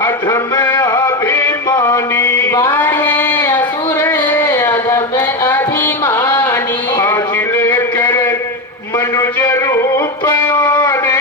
अधम अभिमानी, बाढ़े असुर अधम अभिमानी। आज लेकर मनुज रूप आने,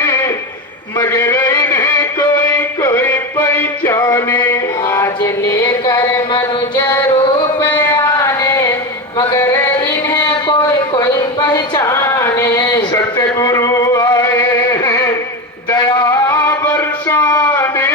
मगर इन्हें कोई कोई पहचाने। आज लेकर मनुज रूप आने, मगर इन्हें कोई कोई पहचाने। सतगुरु आए हैं दया बरसाने,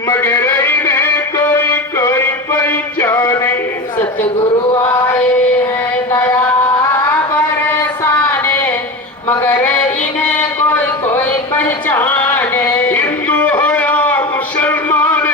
मगर इन्हें कोई कोई पहचाने। सतगुरु आए हैं दया बरसाने, मगर इन्हें कोई कोई पहचाने। हिंदू हो या मुसलमान,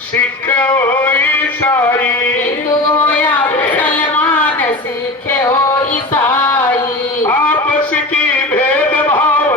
सिख हो ईसाई, हिंदू हो या मुसलमान, सिख हो ईसाई। आपस की भेदभाव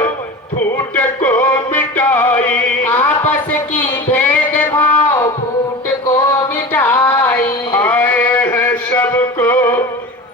फूट को मिटाई। आपस की भेदभाव फूट को मिटाई। आए हैं सबको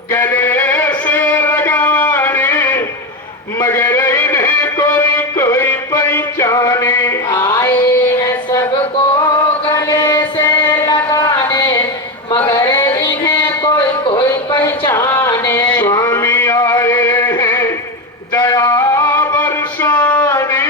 गले से लगाने, मगर इन्हें कोई कोई पहचाने। आए हैं सबको गले से लगाने, मगर इन्हें कोई कोई पहचाने। स्वामी आए हैं दया बरसाने,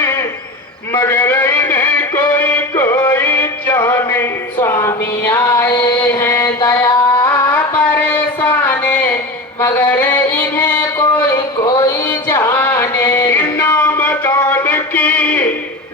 मगर इन्हें कोई कोई जाने। स्वामी आए हैं दया बरसाने, मगर इन्हें कोई कोई जाने। नाम दान की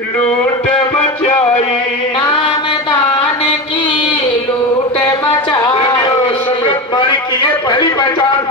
लूट मचाई, नाम दान की लूट मचाई। समृद्ध मानी की ये पहली पहचान।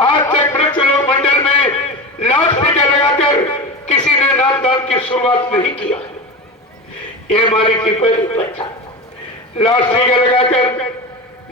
आज तक वृक्ष लोक मंडल में लाउडस्पीकर लगाकर किसी ने नामदान की शुरुआत नहीं किया। ये माली की पहली पहचान। लाउडस्पीकर लगाकर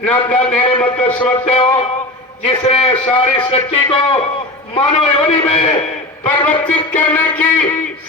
नामदान देने मतलब समझते हो, जिसने सारी सृष्टि को मानव योनि में परिवर्तित करने की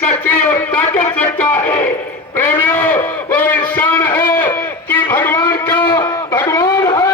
शक्ति और ताकत रखता है। प्रेमियों, वो इंसान है कि भगवान का भगवान है।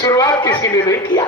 शुरुआत किसी ने नहीं किया।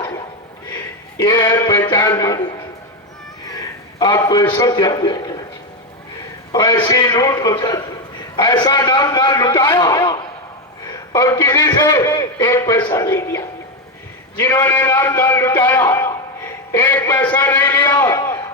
ये है पहचान मानी। आपको ये सब ध्यान रखना चाहिए। और ऐसी लूट मचा, ऐसा नाम दान लुटाया और किसी से एक पैसा नहीं लिया। जिन्होंने नाम दान लुटाया, एक पैसा नहीं लिया,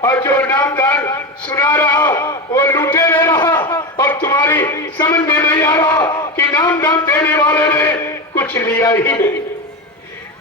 और जो नाम दान सुना रहा वो लूटे ले रहा, और तुम्हारी समझ में नहीं आ रहा कि नाम दान देने वाले ने कुछ लिया ही नहीं,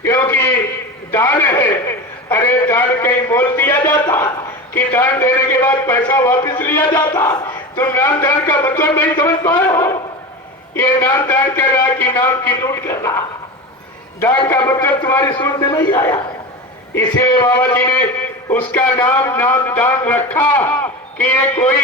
क्योंकि दान है। अरे दान कहीं बोल दिया जाता कि दान देने के बाद पैसा वापस लिया जाता? तुम नाम दान का मतलब नहीं समझ पाए हो। ये नाम दान कर रहा कि नाम की लूट कर रहा। दान का मतलब तुम्हारी समझ में नहीं आया। इसीलिए बाबा जी ने उसका नाम दान रखा कि ये कोई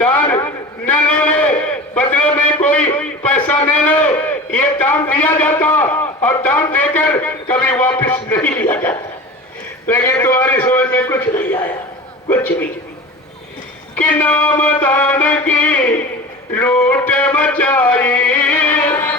दान न ले, बदले में कोई पैसा न ले। ये दान दिया जाता और दान देकर कभी वापस नहीं लिया जाता। लेकिन तुम्हारी समझ में कुछ नहीं आया, कुछ भी। कि नाम दान की लूट मचाई,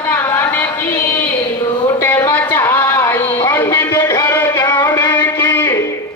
दान की लूट मचाई, और निज घर जाने की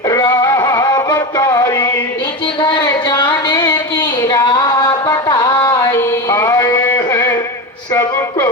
राह बताई, निज घर जाने की राह बताई। आए हैं सबको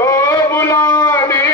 बुलाने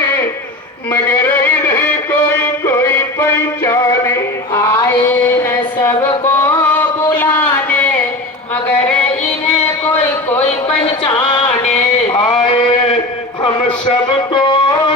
मगर इन्हें कोई कोई पहचाने, आए हैं सबको बुलाने मगर इन्हें कोई कोई पहचाने। आए हम सबको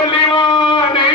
लिवाने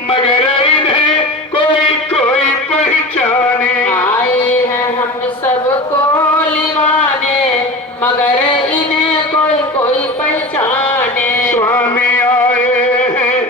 मगर इन्हें कोई कोई पहचाने, आए हैं हम सबको लिवाने मगर इन्हें कोई कोई पहचाने। स्वामी आए हैं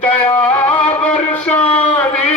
दया बरसाने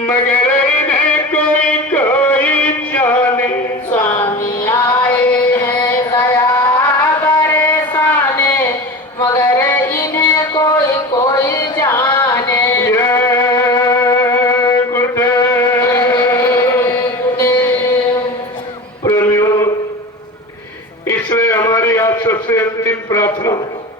मगर इन्हें कोई कोई जाने, स्वामी आए हैं दया बरसाने मगर इन्हें कोई कोई जाने। जय गुरुदेव। प्रेमियों, इसलिए हमारी आप सबसे अंतिम प्रार्थना है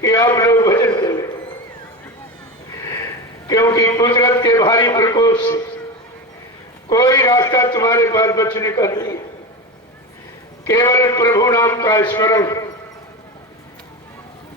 कि आप लोग भजन करें, क्योंकि कुदरत के भारी प्रकोप से कोई रास्ता तुम्हारे पास बचने का नहीं है। केवल प्रभु नाम का स्मरण।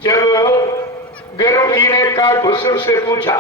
जब गरुड़ जी ने काकभूषण से पूछा,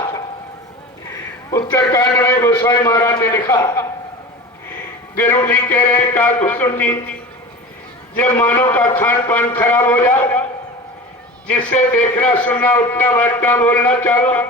उत्तरकांड में गोस्वामी महाराज ने लिखा, गरुड़ जी कह रहे हैं काकभूषण जी, जब मानव का खान पान खराब हो जाए, जिससे देखना सुनना उठना बैठना बोलना चालना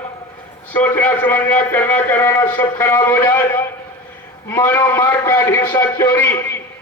सोचना समझना करना कराना सब खराब हो जाए, मानव मार का हिंसा चोरी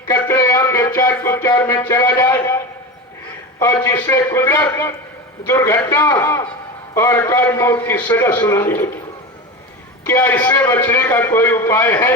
कतलेआम व्यभिचार कुचार में चला जाए, और जिससे कुदरत दुर्घटना और अकाल मौत की सजा सुनाने लगी, क्या इससे बचने का कोई उपाय है?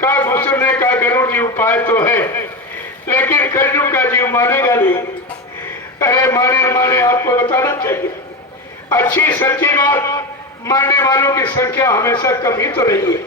काकभूषण ने कहा, गरुड़ जी उपाय तो है, लेकिन कलयुग का जीव मानेगा नहीं। अरे माने आपको बताना चाहिए। अच्छी सच्ची बात मानने वालों की संख्या हमेशा कम ही तो रही है,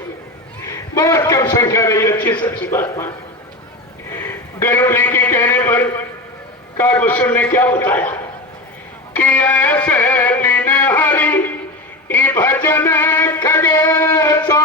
बहुत कम संख्या रही है अच्छी सच्ची बात मान। गरुड़ जी के कहने पर काकभूषण ने क्या बताया कि ऐसे बिन हरि ई भजन खगेसा,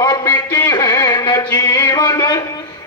और मिट्टी है न जीवन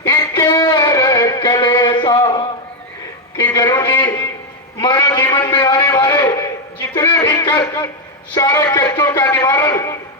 इकेर कलेसा। कि गरुड़ जी, मानव जीवन में आने वाले जितने भी कष्ट, सारे कष्टों का निवारण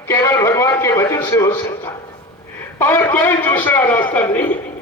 केवल भगवान के भजन से हो सकता है, और कोई दूसरा रास्ता नहीं है।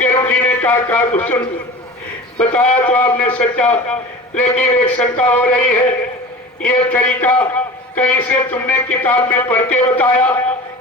गरुड़ जी ने कहा, काकभूषण बताया तो आपने सच्चा, लेकिन एक शंका हो रही है, ये तरीका कहीं से तुमने किताब में पढ़ के बताया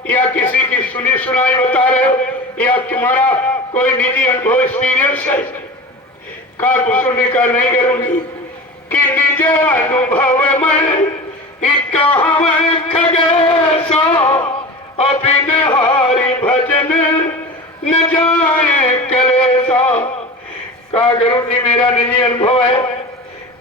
या किसी की सुनी सुनाई बता रहे हो, या तुम्हारा कोई निजी अनुभव एक्सपीरियंस है? काकभूषण ने कहा, नहीं गरुड़ जी, कि निज अनुभव में खगेसा, बिन हरि भजन न जाए कलेसा। कहा, गरुड़ जी मेरा निजी अनुभव है,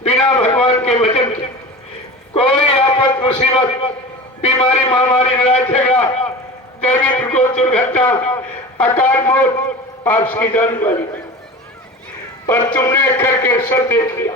बिना भगवान के भजन के कोई आफत मुसीबत बीमारी महामारी लड़ाई झगड़ा दैवी प्रकोप दुर्घटना अकाल मौत आपकी जाने वाली है। पर तुमने करके सब देख लिया,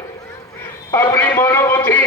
अपनी मनोबुद्धि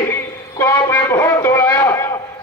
को आपने बहुत दौड़ाया।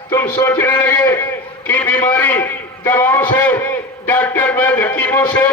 तुम सोचने लगे कि बीमारी दवाओं से, डॉक्टर वैद्य हकीमों से,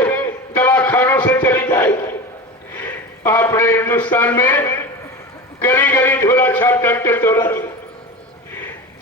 दवाखानों से चली जाएगी। आपने हिंदुस्तान में गली गली झोला छाप डॉक्टर दौड़ा दिया,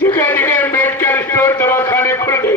जगह जगह मेडिकल स्टोर, दवाखाने खुल गए,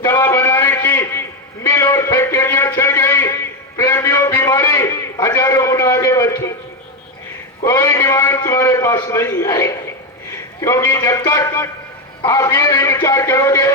दवा बनाने की मिल और फैक्ट्रियां चल गई। प्रेमियों, बीमारी हजारों गुना आगे बढ़ी। कोई बीमारी तुम्हारे पास नहीं है, क्योंकि जब तक आप ये नहीं विचार करोगे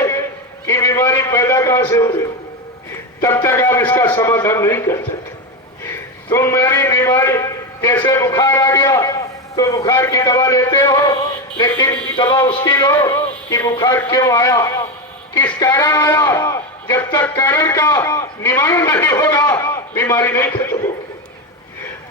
कि बीमारी पैदा कहां से हो रही, तब तक आप इसका समाधान नहीं कर सकते। तुम मेरी बीमारी, जैसे बुखार आ गया तो बुखार की दवा लेते हो, लेकिन दवा उसकी लो कि बुखार क्यों आया, किस कारण आया। जब तक कारण का निवारण नहीं होगा, बीमारी नहीं खत्म होगी।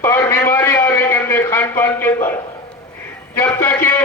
और बीमारी आ रही गंदे खान पान के द्वारा। जब तक ये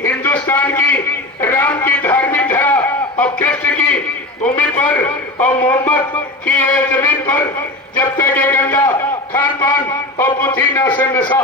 हिंदुस्तान की राम की धार्मिक धरा और कृष्ण की भूमि पर और मोहम्मद की ये जमीन पर जब तक ये गंदा खान पान और बुद्धि नाशन नशा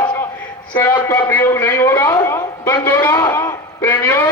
शराब का प्रयोग नहीं होगा, बंद होगा। प्रेमियों,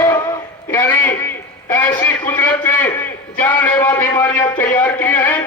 यानी ऐसी कुदरत ने जानलेवा बीमारियां तैयार की हैं,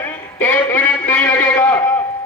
1 मिनट नहीं लगेगा,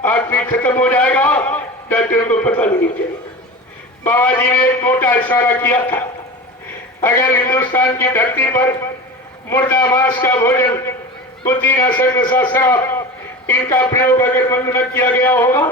आदमी खत्म हो जाएगा, डॉक्टर को पता नहीं चलेगा। बाबा जी ने एक मोटा इशारा किया था, अगर हिंदुस्तान की धरती पर मुर्दा मांस का भोजन, बुद्धि नाशक नशा शराब, इनका प्रयोग अगर बंद न किया गया होगा,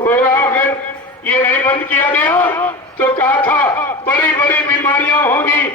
अगर ये नहीं बंद किया गया तो कहा था बड़ी बड़ी बीमारियां होगी,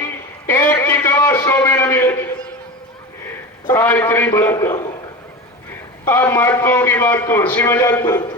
एक की दवा 100 में न मिलेगी। इतनी बड़ा काम होगा। आप महात्माओं की बात को हंसी मजाक करते,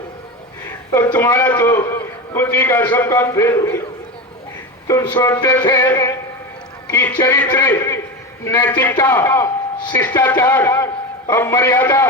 तो तुम्हारा तो बुद्धि का सब काम फेल हो गया। तुम सोचते थे कि चरित्र, नैतिकता, शिष्टाचार और मर्यादा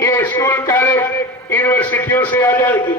ये स्कूल, कॉलेज, यूनिवर्सिटियों से आ जाएगी।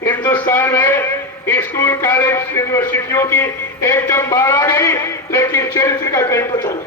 हिंदुस्तान में स्कूल, कॉलेज, यूनिवर्सिटियों की एकदम बाढ़ आ गई, लेकिन चरित्र का कहीं पता नहीं,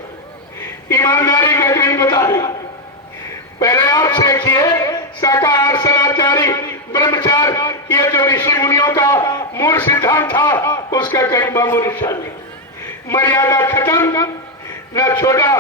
ईमानदारी का कहीं पता नहीं। पहले आप देखिए, शाकाहार, सदाचारी, ब्रह्मचार, ये जो ऋषि मुनियों का मूल सिद्धांत था, उसका कहीं मामूली निशान नहीं। मर्यादा खत्म, न छोटा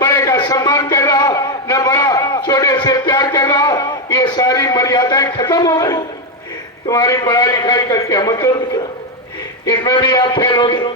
बड़े का सम्मान कर रहा, न बड़ा छोटे से प्यार कर रहा, ये सारी मर्यादाएं खत्म हो गई। तुम्हारी पढ़ाई लिखाई का क्या मतलब निकला, इसमें भी आप फेल हो गए।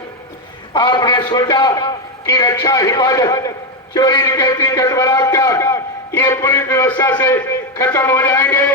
आपने सोचा कि रक्षा, हिफाजत, चोरी डकैती, बलात्कार ये पुलिस व्यवस्था से खत्म हो जाएंगे,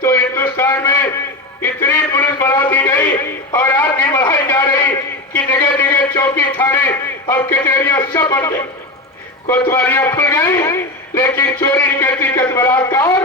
तो हिंदुस्तान में इतनी पुलिस बढ़ा दी गई और आज भी बढ़ाई जा रही कि जगह जगह चौकी, थाने और कचहरियां सब बन गई, कोतवालियां खुल गई, लेकिन चोरी डकैती, बलात्कार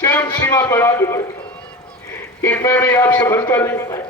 चरम सीमा पर आगे बढ़ गई। इसमें भी आप सफलता नहीं पाए।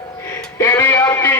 ये भी आपकी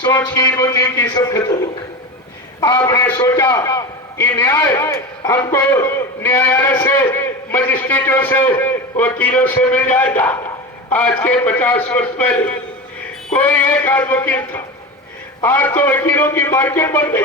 सोच की, बुद्धि की सब खत्म हो गई। आपने सोचा कि न्याय हमको न्यायालय से, मजिस्ट्रेटों से, वकीलों से मिल जाएगा। आज के 50 वर्ष पहले कोई एक आध वकील था, आज तो वकीलों की मार्केट बन गई,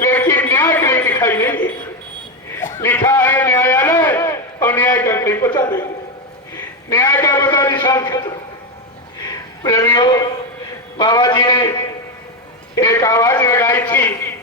लेकिन न्याय कहीं दिखाई नहीं देता। लिखा है न्यायालय और न्याय का कहीं पता नहीं, न्याय का पता निशान खत्म। प्रेमियों, बाबा जी ने एक आवाज लगाई थी,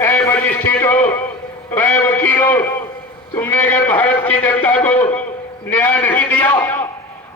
ऐ मजिस्ट्रेटों, ऐ वकीलों, तुमने अगर भारत की जनता को न्याय नहीं दिया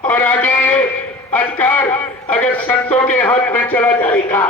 और आगे ये अधिकार अगर संतों के हाथ में चला जाएगा,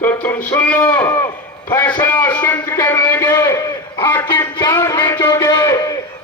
तो तुम सुन लो, फैसला संत कर लेंगे, हाकिम चार्ज बेचोगे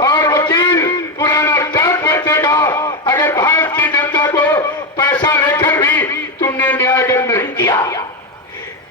और वकील पुराना चार्ज बेचेगा। अगर भारत की जनता को पैसा लेकर भी तुमने न्याय नहीं दिया,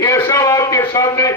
ये सब आपके सामने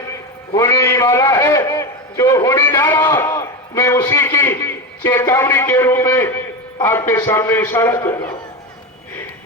होने ही वाला है। जो होने जा रहा, मैं उसी की चेतावनी के रूप में आपके सामने इशारा कर रहा हूं,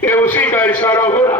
ये उसी का इशारा हो रहा।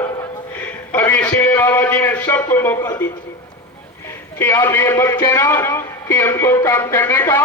अभी इसीलिए बाबा जी ने सबको मौका दी थी कि आप ये मत कहना कि हमको काम करने का,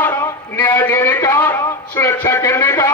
न्याय देने का, सुरक्षा करने का,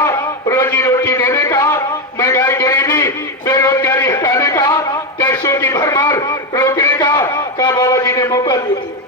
रोजी रोटी देने का, महंगाई, गरीबी, बेरोजगारी हटाने का, टैक्सों की भरमार रोकने का बाबा जी ने मौका दिया।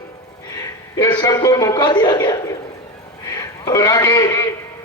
ये सबको मौका दिया गया और आगे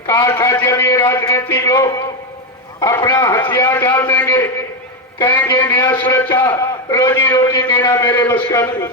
कहा था, जब ये राजनीतिक लोग अपना हथियार डाल देंगे, कहेंगे न्याय सुरक्षा रोजी रोटी देना मेरे बस का नहीं,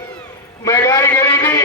महंगाई गरीबी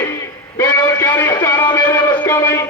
बेरोजगारी हटाना मेरे बस का नहीं,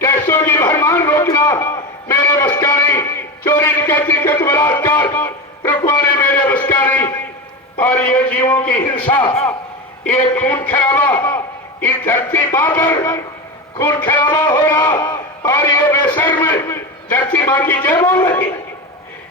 टैक्सों की भरमार रोकना मेरे बस का नहीं, चोरी डकैती कत्ल बलात्कार रुकवाने मेरे बस का नहीं। और ये जीवों की हिंसा, ये खून खराबा, इस धरती माँ पर खून खराबा हो रहा और ये बेशर्म धरती माँ की जय बोल रही।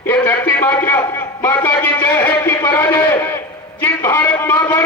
ये धरती माँ का माता की जय है कि पराजय। जिन भारत माँ पर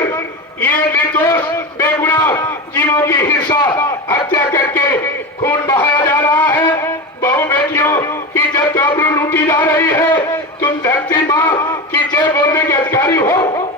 ये निर्दोष बेगुनाह जीवों की हिंसा हत्या करके खून बहाया जा रहा है, बहु बेटियों की इज्जत आबरू लूटी जा रही है, तुम धरती माँ की जय बोलने के अधिकारी हो?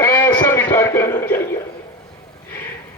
ऐसा विचार करना चाहिए।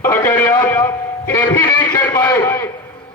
अगर आप ये भी नहीं कर पाए,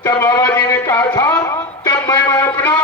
तब बाबा जी ने कहा था, तब मैं अपना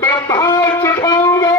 ब्रह्मास्त्र उठाऊंगा,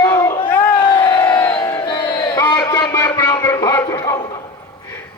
तब मैं अपना ब्रह्मास्त्र उठाऊंगा।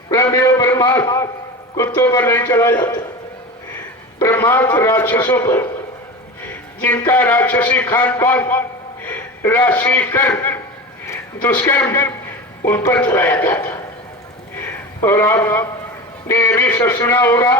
ब्रह्मास्त्र कुत्तों पर नहीं चला जाता, ब्रह्मास्त्र राक्षसों पर, जिनका राक्षसी खान पान, राशि कर्म, दुष्कर्म उन पर चलाया जाता। और आपने ये भी सब सुना होगा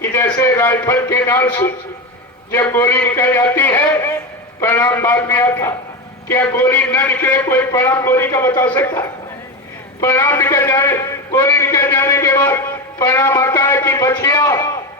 कि जैसे राइफल के नाल से जब गोली निकल जाती है, परिणाम बाद में आता। क्या गोली न निकले कोई परिणाम गोली का बता सकता है? परिणाम निकल जाए, गोली निकल जाने के बाद परिणाम आता है कि बच गया,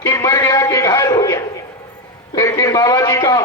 कि मर गया, कि घायल हो गया। लेकिन बाबा जी का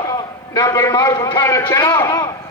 ना ब्रह्मास्त्र उठा न चला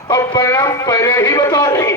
और परिणाम पहले ही बता रहे।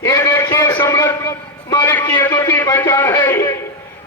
ये देखिए सम्राट मालिक की अद्वितीय पहचान है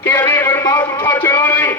कि अभी ब्रह्मास्त्र उठा चला नहीं,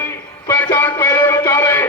पहचान पहले बता रहे,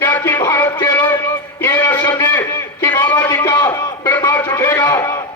ताकि भारत के लोग ये न समझे कि बाबा जी का ब्रह्मास्त्र उठेगा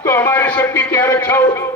तो हमारी सबकी क्या रक्षा होगी,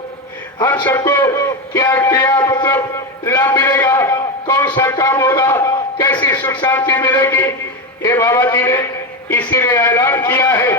हम सबको क्या क्या मतलब लाभ मिलेगा, कौन सा काम होगा, कैसी सुख शांति मिलेगी। ये बाबा जी ने इसीलिए ऐलान किया है,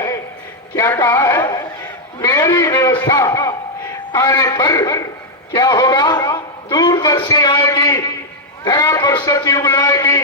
क्या कहा है, मेरी व्यवस्था आने पर क्या होगा, दूरदर्शी आएगी, धरा पर सतयुग लाएगी,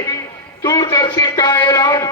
दूरदर्शी का ऐलान,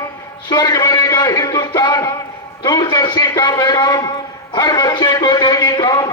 स्वर्ग बनेगा हिंदुस्तान, दूरदर्शी का पैगाम हर बच्चे को देगी काम,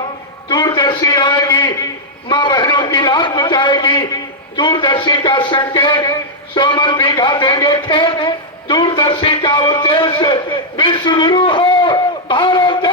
दूरदर्शी आएगी, माँ बहनों की लाज बचाएगी, दूरदर्शी का संकेत 100 मन बीघा देंगे खेत, दूरदर्शी का उद्देश्य विश्व गुरु हो भारत।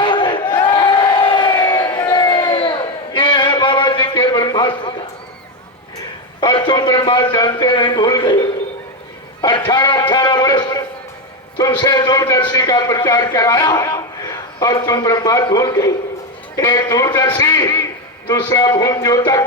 ये है बाबा जी के ब्रह्मास्त्र का। और तुम ब्रह्मास्त्र जानते नहीं, भूल गए। 18-18 वर्ष तुमसे दूरदर्शी का प्रचार कराया और तुम ब्रह्मास्त्र भूल गई। एक दूरदर्शी, दूसरा भूम ज्योतक।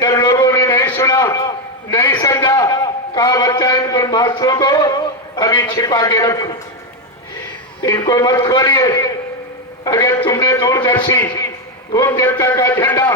जब लोगों ने नहीं सुना, नहीं समझा, कहा बच्चा इन ब्रह्मास्त्रों को अभी छिपा के रखो, इनको मत खोलिए। अगर तुमने दूरदर्शी भूम देवता का झंडा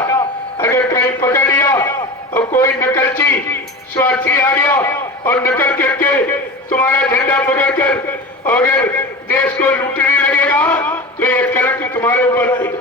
अगर कहीं पकड़ लिया और कोई नकलची स्वार्थी आ गया और नकल करके तुम्हारा झंडा पकड़कर अगर देश को लूटने लगेगा तो ये कलंक तुम्हारे ऊपर आएगा,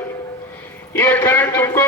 ये कलंक तुमको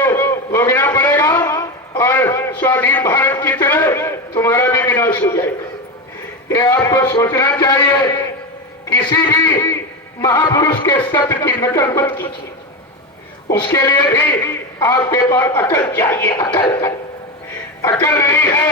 भोगना पड़ेगा और स्वाधीन भारत की तरह तुम्हारा भी विनाश हो जाएगा। ये आपको सोचना चाहिए। किसी भी महापुरुष के सत्य की नकल मत कीजिए, उसके लिए भी आपके पास अकल चाहिए। अकल नहीं है,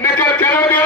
नकल करोगे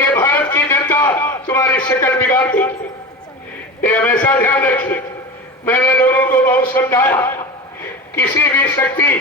ये भारत की जनता तुम्हारी शक्ल बिगाड़ देगी। ये हमेशा ध्यान रखिए। मैंने लोगों को बहुत समझाया, किसी भी शक्ति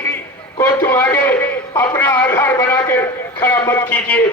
को तुम आगे अपना आधार बनाकर खड़ा मत कीजिए।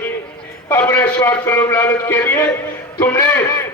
अपने स्वार्थ लालच के लिए तुमने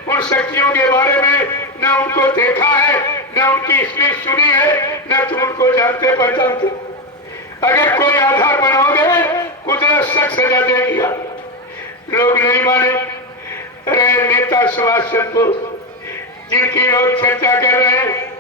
उन शक्तियों के बारे में न उनको देखा है, न उनकी स्पीच सुनी है, न तुम उनको जानते पहचानते। अगर कोई आधार बनाओगे कुदरत सख्त सजा देगी। लोग नहीं माने। अरे नेता सुभाष चंद्र बोस जिनकी लोग चर्चा कर रहे हैं,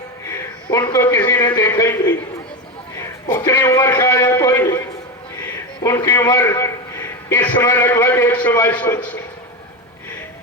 उनको किसी ने देखा ही नहीं। उतनी उम्र का या कोई नहीं। उनकी उम्र इस समय लगभग 122 वर्ष।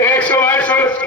122 वर्ष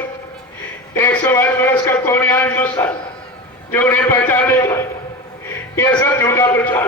122 वर्ष का कौन है हिंदुस्तान जो उन्हें पहचानेगा? यह सब झूठा प्रचार,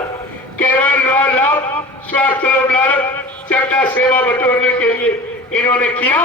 केवल लाभ, स्वार्थ, लालच, चर्चा, सेवा बटोरने के लिए इन्होंने किया।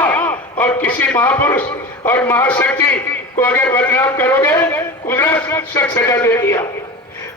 और किसी महापुरुष और महाशक्ति को अगर बदनाम करोगे कुदरत सख्त सजा दे दिया।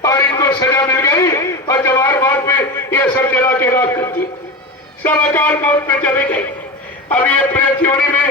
और इनको सजा मिल गई और जवाहरबाद में ये सब जला के राख कर दी, सब अकाल मौत में चले गए। अब ये प्रेत योनि में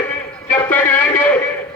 जब तक रहेंगे,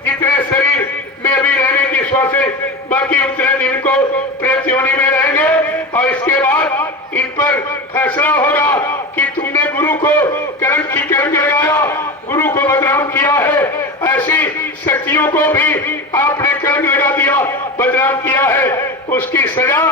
जितने शरीर में अभी रहने की श्वासें बाकी उतने दिन को प्रेत योनि में रहेंगे। और इसके बाद इन पर फैसला होगा कि तुमने गुरु को कलंक लगाया, गुरु को बदनाम किया है, ऐसी शक्तियों को भी आपने कलंक लगा दिया, बदनाम किया है, उसकी सजा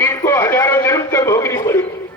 इनको हजारों जन्म तक भोगनी पड़ेगी।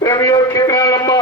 प्रेमियों, कितना लंबा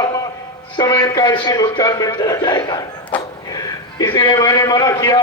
समय का इसी भुगतान में चला जाएगा। इसलिए मैंने मना किया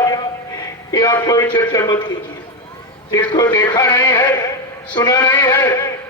कि आप कोई चर्चा मत कीजिए, जिसको देखा नहीं है, सुना नहीं है,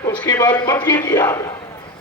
उसकी बात मत कीजिए। आप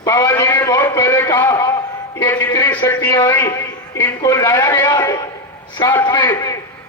बाबा जी ने बहुत पहले कहा, ये जितनी शक्तियां आई इनको लाया गया है साथ में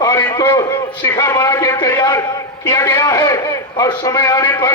और इनको शिखा बना के तैयार किया गया है। और समय आने पर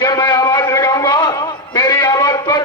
जब मैं आवाज लगाऊंगा, मेरी आवाज पर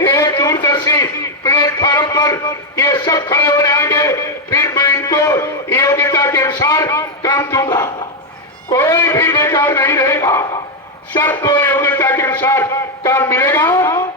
एक दूरदर्शी प्लेटफॉर्म पर ये सब खड़े हो जाएंगे, फिर मैं इनको योग्यता के अनुसार काम दूंगा। कोई भी बेकार नहीं रहेगा, सबको योग्यता के अनुसार काम मिलेगा।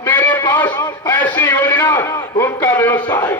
मेरे पास ऐसी योजना, उनका व्यवस्था है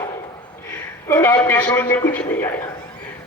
और आपकी समझ में कुछ नहीं आया।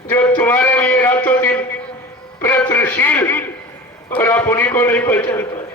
जो तुम्हारे लिए रातों दिन प्रयत्नशील और आप उन्हीं को नहीं पहचान पाए,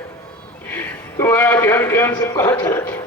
तुम्हारा ध्यान सब कहाँ चला गया,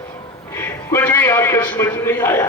कुछ भी आपके समझ में नहीं आया।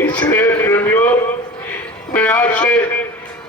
इसलिए प्रेमियों, मैं आपसे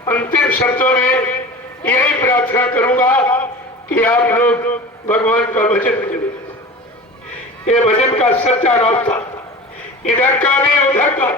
अंतिम शब्दों में यही प्रार्थना करूंगा कि आप लोग भगवान का भजन करें। ये भजन का सच्चा रास्ता, इधर का भी उधर का,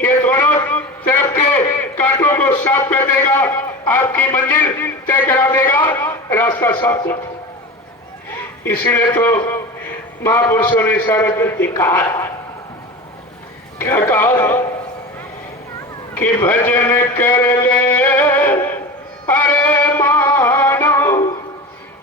ये दोनों तरफ के कांटों को साफ कर देगा, आपकी मंजिल तय करा देगा, रास्ता साफ कर देगा। इसीलिए तो महापुरुषों ने इशारा करके कहा, क्या कहा कि भजन कर ले अरे मानो,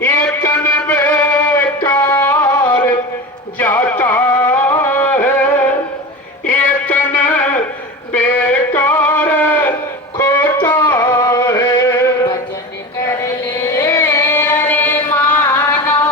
ये तन बेकार जाता है, ये तन बेकार खोता है। भजन कर ले अरे मानो,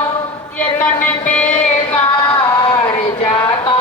ये तन बेकार जाता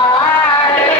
है,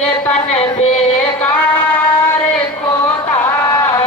ये तन बेकार खोता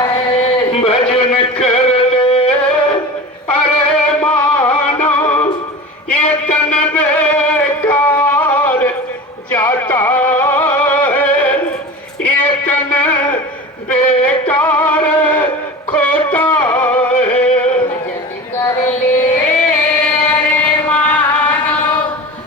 है। भजन कर ले अरे मानो, ये तन बेकार जाता है, ये तन बेकार खोता है। भजन कर ले अरे मानो,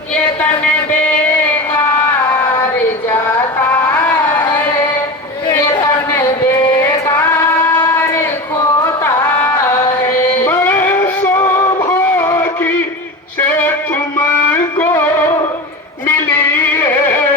ये तन बेकार जाता है, ये तन बेकार खोता है। बड़े सौभाग्य से तुमको मिली है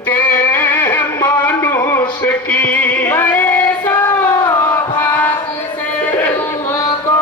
देह मानुष की। बड़े सौभाग्य से तुमको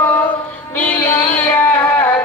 मिली है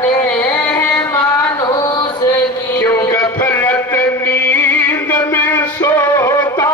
देह मानुष की। क्यों गफलत नींद में सोता,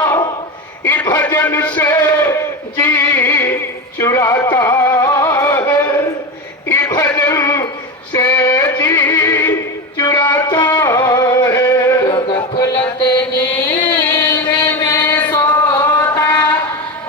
ये भजन से जी चुराता है, ये भजन से जी चुराता है। गफलत नींद में सोता,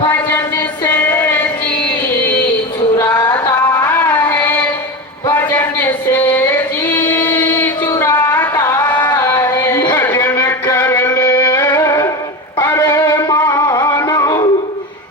भजन से जी चुराता है, भजन से जी चुराता है। भजन कर ले अरे मानो,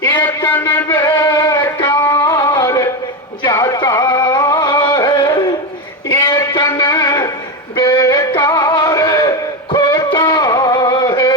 ये तन बेकार जाता है, ये तन बेकार खोता है।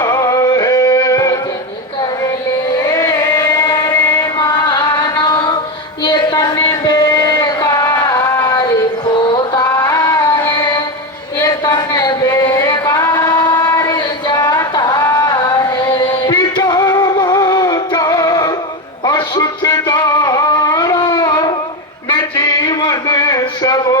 जीवन सबो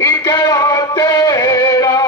इकरा तेरा।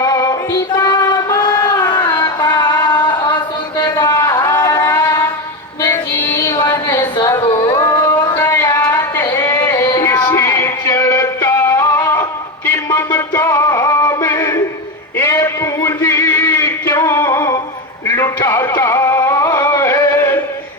पिता माता असुत धारा में जीवन सब गया तेरा। इसी जड़ता की ममता में ये पूंजी क्यों लुटाता है,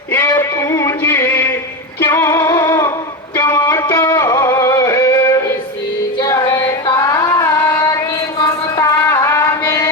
ये पूंजी क्यों गंवाता है। इसी जड़ता की ममता में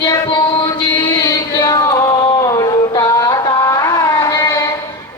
ये पूंजी क्यों लुटाता है,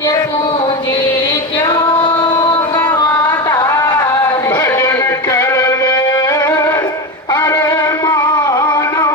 ये पूंजी क्यों गंवाता है। भजन कर ले अरे मानो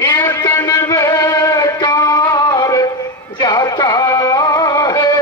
ये तन बेकार जाता है,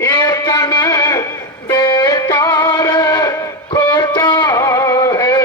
ये तन बेकार खोता है।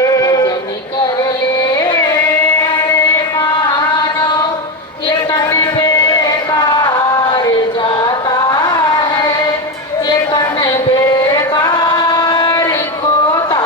भजन कर ले अरे मानो ये तन बेकार जाता है, ये तन बेकार खोता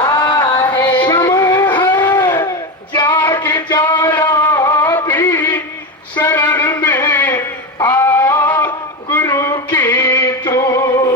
है। समय है जाग जाया भी शरण में आ गुरु की तू।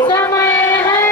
समय है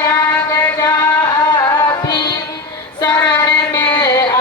जाग जा भी शरण में आ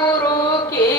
गुरु की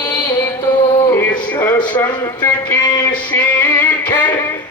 तू। इस संत की सीख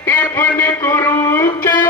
इब्न गुरु के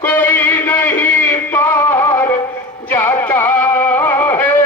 कोई नहीं पार जाता है,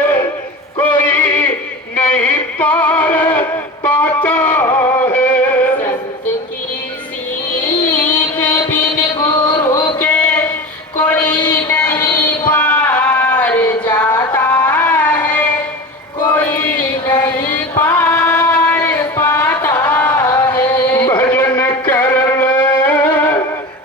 कोई नहीं पार पाता है। संत की सीख बिन गुरु के कोई नहीं पार जाता है, कोई नहीं पार पाता है। भजन कर ले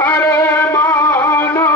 अरे मानो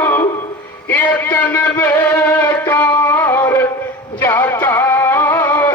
ये तन बेकार जाता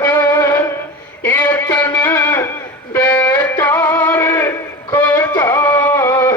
है, ये तन बेकार खोता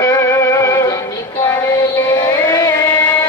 है। भजन कर ले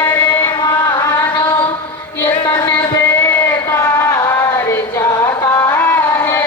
अरे मानो ये तन बेकार जाता है,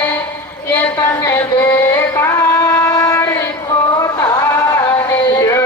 ये तन बेकार खोता है। जय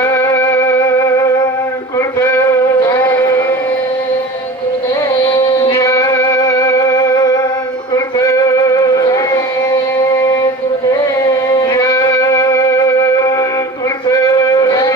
गुरुदेव, जय गुरुदेव, जय गुरुदेव, जय गुरुदेव, जय गुरुदेव, जय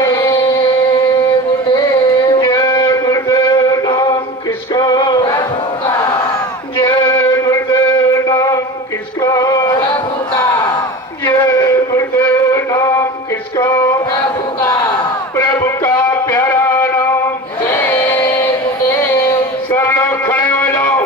गुरुदेव। जय गुरुदेव नाम किसका, प्रभु का, जय गुरुदेव नाम किसका, प्रभु का, जय गुरुदेव नाम किसका, प्रभु का। प्रभु का प्यारा नाम। जय गुरुदेव। सब लोग खड़े हो जाओ,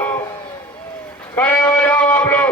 खड़े हो जाओ आप लोग,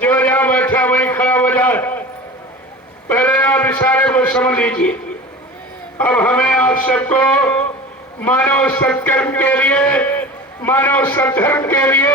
जो जहाँ बैठा वहीं खड़ा हो जाए। पहले आप इशारे को समझ लीजिए। अब हमें आप सबको मानव सत्कर्म के लिए, मानव सद्धर्म के लिए,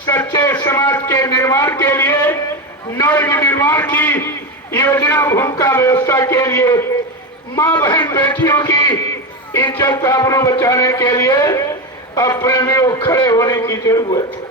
सच्चे समाज के निर्माण के लिए, नव निर्माण की योजना भूमिका व्यवस्था के लिए, माँ बहन बेटियों की इज्जत आबरू बचाने के लिए अब प्रेमियों खड़े होने की जरूरत है।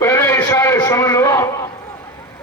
पहले इशारे समझ लो,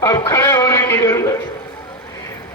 अब खड़े होने की जरूरत है।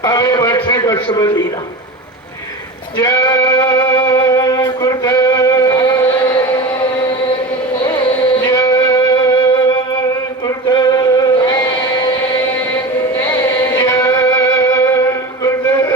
अब ये बैठने का समझ लीजिए। जय गुरुदेव, जय गुरुदेव, जय गुरुदेव,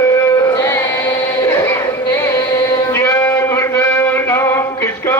जय गुरुदेव नाम किसका,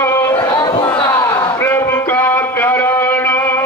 प्रभु का प्यारा नाम।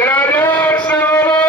राजेश से बोलो,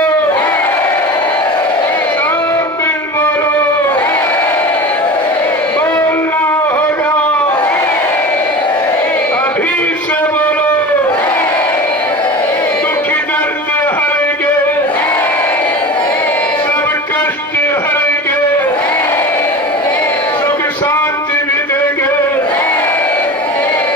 सब मिल बोलो, बोलना होगा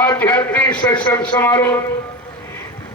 आध्यात्मिक सत्संग समारोह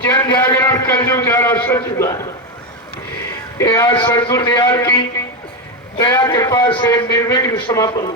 जन जागरण कलयुग जारा सचुगा। ये आज सदगुरु दयाल की दया कृपा से निर्विघ्न समापन,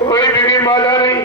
कोई विघ्न बाधा नहीं।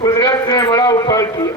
कुदरत ने बड़ा उपाय किया।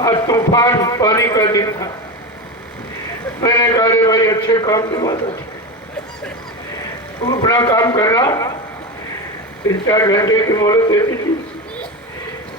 आज तूफान पानी का दिन था। मैंने कहा रे भाई अच्छे काम की बात है, तू अपना काम करना, 3-4 घंटे की मोहलत दे दीजिए।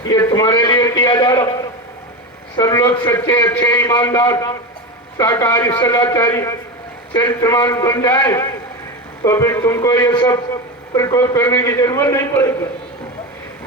ये तुम्हारे लिए किया जा रहा। सब लोग सच्चे अच्छे ईमानदार शाकाहारी सदाचारी चरित्रवान बन जाए तो फिर तुमको ये सब प्रकोप करने की जरूरत नहीं पड़ेगी।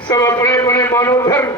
सब अपने अपने मानव धर्म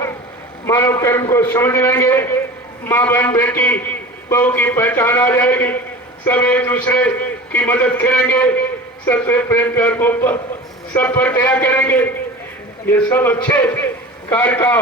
मानव कर्म को समझ लेंगे। माँ बहन बेटी बहू की पहचान आ जाएगी। सब एक दूसरे की मदद करेंगे, सबसे प्रेम प्यार मोहब्बत सब पर दया करेंगे। ये सब अच्छे कार्य का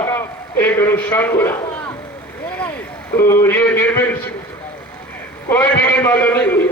एक अनुष्ठान हो रहा। तो ये निर्विघ्न, कोई विघ्न बाधा नहीं हुई।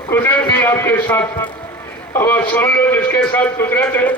कुदरत भी आपके साथ। अब आप सुन लो, जिसके साथ कुदरत है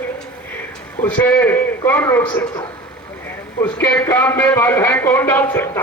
उसे कौन रोक सकता, उसके काम में बाधाएं कौन डाल सकता।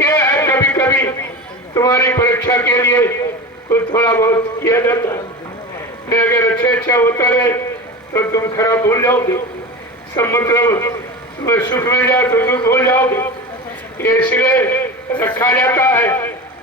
ये है कभी कभी तुम्हारी परीक्षा के लिए कुछ थोड़ा बहुत किया जाता है। अगर अच्छा होता रहे तो तुम खराब भूल जाओगे। सब मतलब तुम्हें सुख मिल जाए तो दुख भूल जाओगे। ये इसलिए रखा जाता है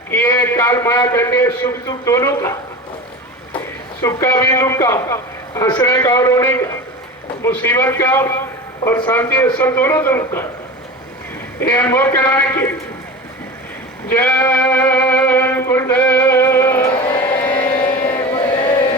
कि ये काल माया करके सुख दुख दोनों का, सुख का भी दुख का, हंसने का और रोने का, मुसीबत का और शांति सब दोनों तरफ का ये अनुभव कराने के। जय गुरुदेव।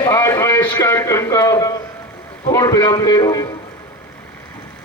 आज मैं इस कार्यक्रम का पूर्ण विराम दे रहा हूँ।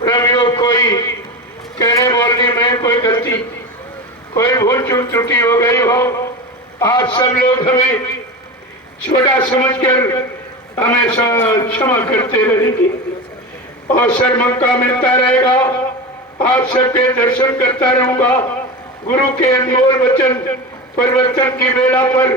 प्रेमियों, कोई कहने बोलने में कोई गलती, कोई भूल चूक त्रुटि हो गई हो, आप सब लोग हमें छोटा समझकर हमेशा क्षमा करते रहेंगे। और सर मौका मिलता रहेगा, आप सबके दर्शन करता रहूंगा। गुरु के अनमोल वचन परिवर्तन की बेला पर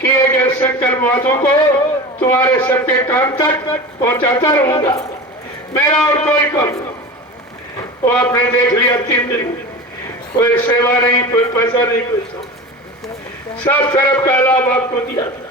किए गए संकल्प बातों को तुम्हारे सबके काम तक पहुंचाता रहूंगा। मेरा और कोई काम, वो आपने देख लिया 3 दिन, कोई सेवा नहीं, कोई पैसा नहीं, कोई सब तरफ का लाभ आपको दिया था।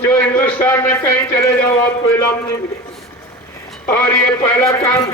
जो हिंदुस्तान में कहीं चले जाओ आपको लाभ नहीं मिलेगा। और ये पहला काम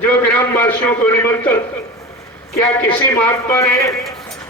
जो ग्रामवासियों को निमंत्रण, क्या किसी महात्मा ने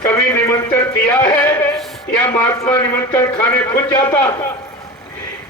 कभी निमंत्रण दिया है या महात्मा निमंत्रण खाने खुद जाता?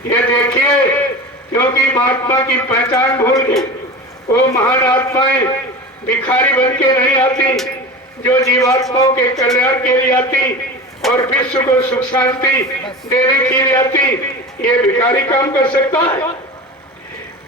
ये देखिए, क्योंकि महात्मा की पहचान भूल गई। वो महान आत्माएं भिखारी बन के नहीं आती, जो जीवात्माओं के कल्याण के लिए आती और विश्व को सुख शांति देने के लिए आती। ये भिखारी काम कर सकता है?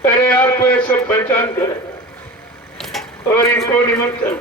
अरे आपको ये सब पहचान करें और इनको निमंत्रण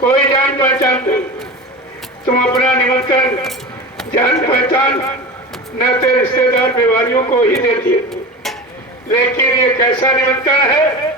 कोई जान पहचान नहीं। तुम अपना निमंत्रण जान पहचान न तो रिश्तेदार व्यवहारियों को ही देती है, लेकिन ये कैसा निमंत्रण है?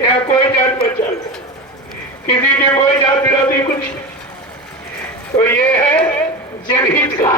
या कोई जान पहचान, किसी की कोई जान बिरादरी कुछ। तो ये है जनहित का।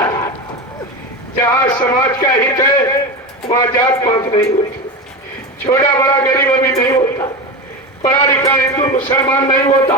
जहाँ समाज का हित है वहाँ जात पात नहीं होती, छोटा बड़ा गरीब अभी नहीं होता, पढ़ा लिखा हिंदू मुसलमान नहीं होता,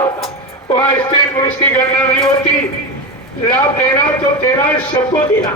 वहाँ स्त्री पुरुष की गणना नहीं होती। लाभ देना तो देना है, सबको देना,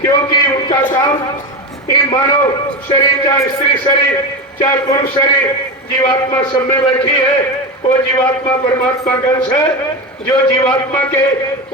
क्योंकि उनका काम इन मानव शरीर, चाहे स्त्री शरीर चाहे पुरुष शरीर, जीवात्मा सब में बैठी है। वो जीवात्मा परमात्मा का अंश है। जो जीवात्मा के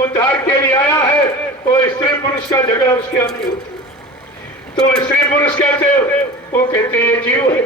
उद्धार के लिए आया है वो स्त्री पुरुष का झगड़ा उसके यहाँ नहीं होता। तो स्त्री पुरुष कहते हो, वो कहते हैं जीव है,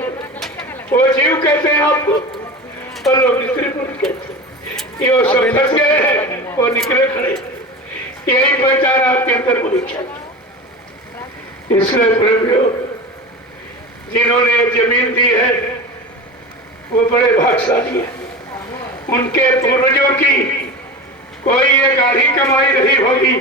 वो जीव कहते हैं आपको, और लोग स्त्री पुरुष कहते हैं। ये सब फंस गए हैं, वो निकले खड़े। यही पहचान आपके अंदर होनी चाहिए। इसलिए प्रेमियों, जिन्होंने जमीन दी है वो बड़े भाग्यशाली है। उनके पूर्वजों की कोई एक आधी कमाई रही होगी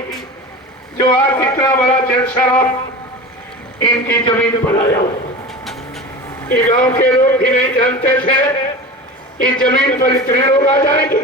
जो आज इतना बड़ा जनसराफ इनकी जमीन बनाया हो। ये गांव के लोग भी नहीं जानते थे इस जमीन पर इतने लोग आ जाएंगे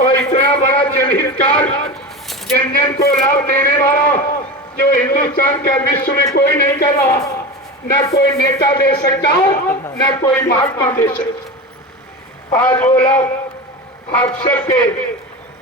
और इतना बड़ा जनहितकार, जन जन को लाभ देने वाला जो हिंदुस्तान का विश्व में कोई नहीं कर रहा, न कोई नेता दे सकता, न कोई महात्मा दे सकता। आज वो लाभ आप सबके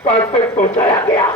पास तक पहुंचाया गया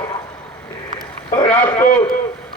और आपको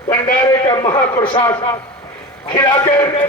भंडारे का महाप्रसाद खिलाकर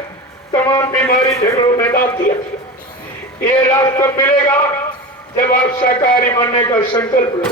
तमाम बीमारी झगड़ों में डाल दिया। ये लाभ तब मिलेगा जब आप शाकाहारी बनने का संकल्प लो।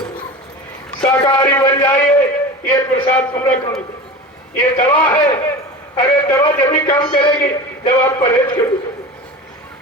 शाकाहारी बन जाइए, ये प्रसाद पूरा करोगे। ये दवा है। अरे दवा जब भी काम करेगी जब आप परहेज करोगे।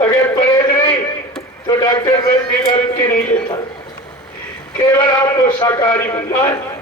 अगर परहेज नहीं तो डॉक्टर वैद्य की गारंटी नहीं देता। केवल आपको शाकाहारी बनना है।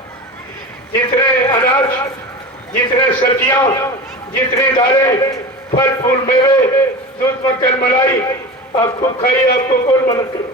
जितने अनाज, जितने सब्जियां, जितनी दालें, फल फूल, मेवे, दूध, मक्खन, मलाई आप खूब खाइए, आपको कौन मना करे।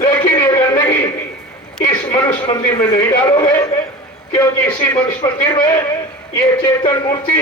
लेकिन ये गंदगी इस मनुष्य मंदिर में नहीं डालोगे, क्योंकि इसी मनुष्य मंदिर में ये चेतन मूर्ति,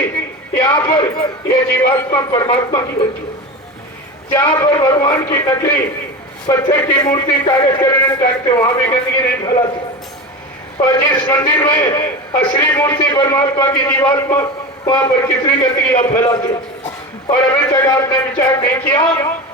यहाँ पर ये जीवात्मा परमात्मा की होती है। जहाँ पर भगवान की नकली पत्थर की मूर्ति कागज करने टाकते वहां भी गंदगी नहीं फैलाती। और जिस मंदिर में असली मूर्ति परमात्मा की जीवात्मा, वहां पर कितनी गंदगी आप फैलाते और अभी तक आपने विचार नहीं किया।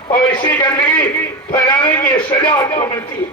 और इसी गंदगी फैलाने की सजा आपको मिलती है,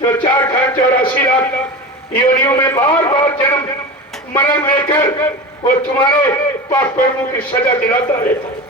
जो 4,84 लाख योनियों में बार बार जन्म मरण लेकर वो तुम्हारे पाप कर्मों की सजा दिलाता रहता है।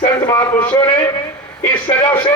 संत महापुरुषों ने इस सजा से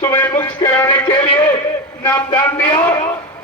तुम्हें मुक्त कराने के लिए नामदान दिया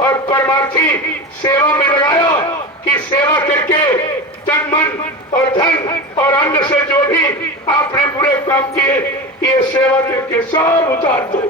और परमार्थी सेवा में लगाया कि सेवा करके तन, मन और धन और अन्न से जो भी आपने बुरे काम किए, ये सेवा करके सब उतार दो।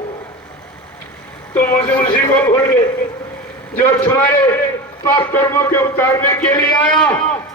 तुम उसी को भूल गए जो तुम्हारे पाप कर्मों के उतारने के लिए आया।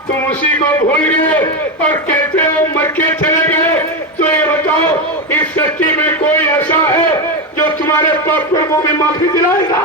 तुम उसी को भूल गए और कहते हो मर के चले गए। तो ये बताओ, इस सृष्टि में कोई ऐसा है जो तुम्हारे पाप कर्मों में माफी दिलाएगा?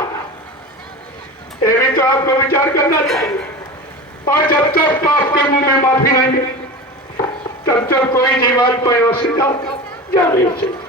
ये भी तो आपको विचार करना चाहिए। और जब तक पाप कर्मों में माफी नहीं मिली, तब तक कोई जीवात्मा यहाँ से जा नहीं सकता।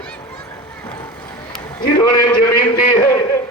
जिन्होंने जमीन दी है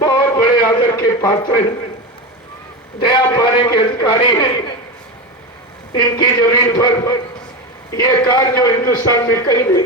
बहुत बड़े आदर के पात्र हैं, दया पाने के अधिकारी हैं। इनकी जमीन पर यह कार्य जो हिंदुस्तान में कहीं नहीं,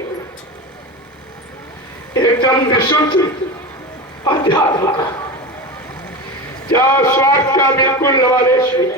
एकदम विशुद्ध अध्यात्म का, जहाँ स्वार्थ का बिल्कुल लवालेश नहीं,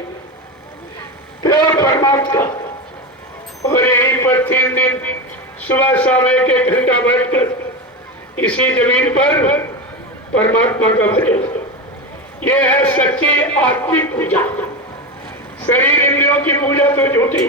प्योर परमात्मा का। और यहीं पर 3 दिन सुबह शाम 1-1 घंटा बैठकर इसी जमीन पर परमात्मा का भजन, ये है सच्ची आत्मिक पूजा। शरीर इंद्रियों की पूजा तो झूठी,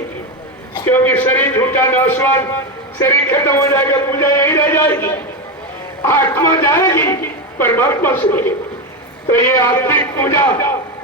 क्योंकि शरीर झूठा नाशवान, शरीर खत्म हो जाएगा, पूजा यही रह जाएगी। आत्मा जाएगी, परमात्मा से मिलेगी। तो ये आत्मिक पूजा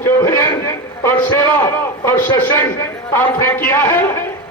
जो भजन और सेवा और सत्संग आपने किया है,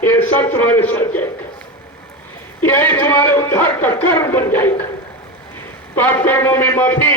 ये सब तुम्हारे साथ जाएगा। यही तुम्हारे उद्धार का कर्म बन जाएगा। पाप कर्मों में माफी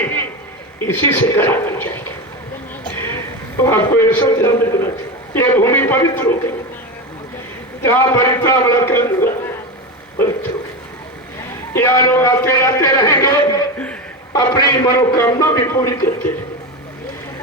इसी से करानी चाहिए। तो आपको ये समझना मिलना चाहिए। ये भूमि पवित्र हो गई, जहाँ पवित्र बड़ा कर्म हुआ पवित्र हो गई। यहाँ लोग आते जाते रहेंगे, अपनी मनोकामना भी पूरी करते रहे।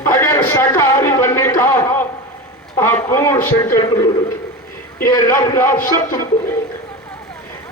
अगर शाकाहारी बनने का आप पूर्ण संकल्प लोगे, ये लाभ सब तुमको मिलेगा।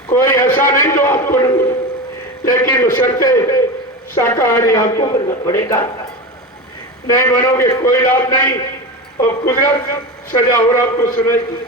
कोई ऐसा नहीं जो आपको नहीं मिले, लेकिन बशर्ते शाकाहारी आपको बनना पड़ेगा। नहीं बनोगे कोई लाभ नहीं, और कुदरत सजा और आपको सुनाएगी,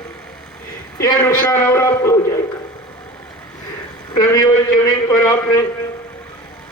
ये नुकसान और आपको हो जाएगा। रवियों जमीन पर आपने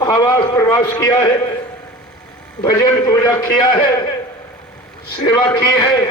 आवास प्रवास किया है, भजन पूजा किया है, सेवा की है,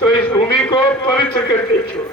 तो इस भूमि को पवित्र करके छोड़।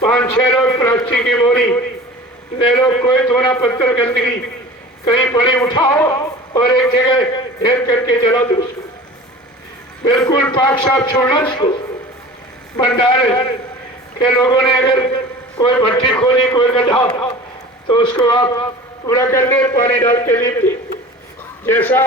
5-6 लोग प्लास्टिक की बोरी ले लो, कोई धोना पत्थर गंदगी कहीं पड़ी उठाओ और एक जगह ढेर करके जला दो उसको। बिल्कुल पाक साफ छोड़ना उसको। भंडारे के लोगों ने अगर कोई भट्टी खोली, कोई गड्ढा, तो उसको आप पूरा कर दे, पानी डाल के लीप दे। जैसा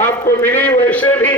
आपको मिली वैसे भी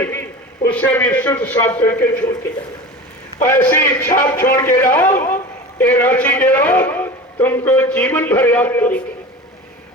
उससे भी शुद्ध साफ करके छोड़ के जाओ। ऐसी छाप छोड़ के जाओ, ये रांची के लोग तुमको जीवन भर याद करेंगे।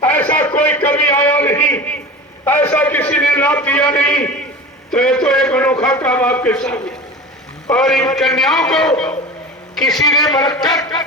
ऐसा कोई कभी आया नहीं, ऐसा किसी ने लाभ दिया नहीं। तो ये तो एक अनोखा काम आपके सामने। और इन कन्याओं को किसी ने मरकत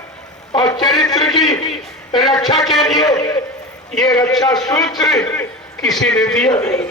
और चरित्र की रक्षा के लिए ये रक्षा सूत्र किसी ने दिया नहीं।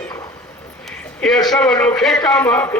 ये सब अनोखे काम आपके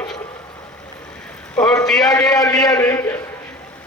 और दिया गया, लिया नहीं गया,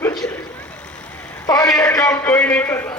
कुछ नहीं। और ये काम कोई नहीं कर रहा।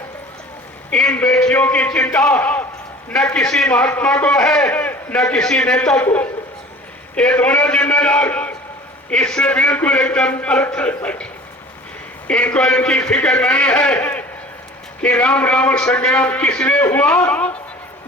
इन बेटियों की चिंता न किसी महात्मा को है न किसी नेता को। ये दोनों जिम्मेदार इससे बिल्कुल एकदम अलग थलग बैठे। इनको इनकी फिक्र नहीं है कि राम रावण संग्राम किसने हुआ,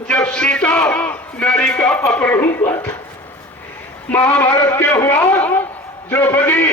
जब सीता नारी का अपहरण हुआ था। महाभारत क्या हुआ, द्रौपदी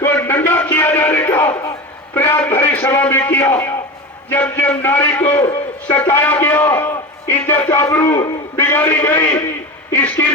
को नंगा किया जाने का प्रयास भरी सभा में किया। जब जब नारी को सताया गया, इज्जत आबरू बिगाड़ी गई, इसकी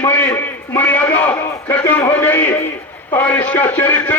मर्यादा खत्म हो गई और इसका चरित्र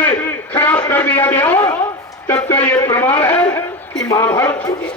खराब कर दिया गया, तब तक ये प्रमाण है कि महाभारत हो गया।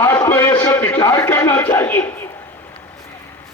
आपको ये सब विचार करना चाहिए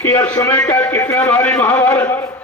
कि अब समय का कितना भारी महाभारत,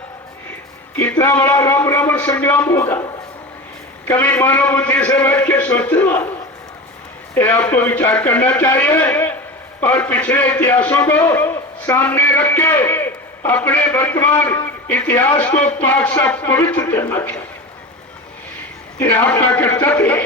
कितना बड़ा राम रावण संग्राम होगा। कभी मानव बुद्धि से बैठ के सोचते हो, ये आपको विचार करना चाहिए और पिछले इतिहासों को सामने रख के अपने वर्तमान इतिहास को पाक सा पवित्र करना चाहिए। ये आपका कर्तव्य है।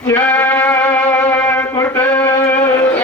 जय गुरुदेव।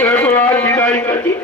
देखो आज विदाई कर दी,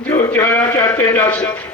जो जाना चाहते जा सकते।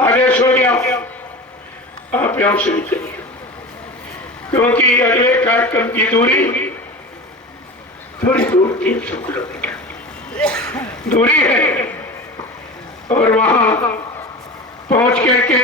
आदेश हो गया, आप यहां से निकलिए, क्योंकि अगले कार्यक्रम की दूरी थोड़ी दूर 300 किलोमीटर दूरी है और वहां पहुंच करके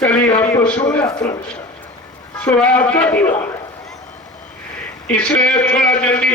चलिए आपको शोभा यात्रा दिवा, इसलिए थोड़ा जल्दी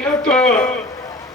या तो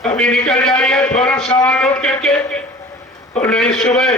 अभी निकल जाइए फौरन सामान लोड करके, और नहीं सुबह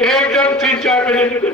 एकदम 3-4 बजे निकल,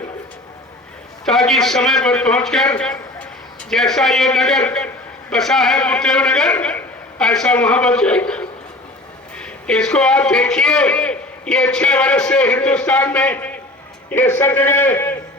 ताकि समय पर पहुंचकर जैसा ये नगर बसा है गुरुदेव नगर, ऐसा वहां बस जाएगा। इसको आप देखिए, ये 6 वर्ष से हिंदुस्तान में ये सब जगह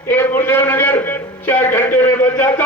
ये गुरुदेव नगर 4 घंटे में बच जाता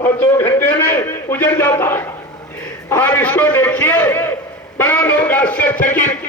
और 2 घंटे में उजड़ जाता। आप इसको देखिए, बड़ा लोग आश्चर्यचकित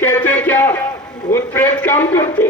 कहते क्या भूत प्रेत काम करते।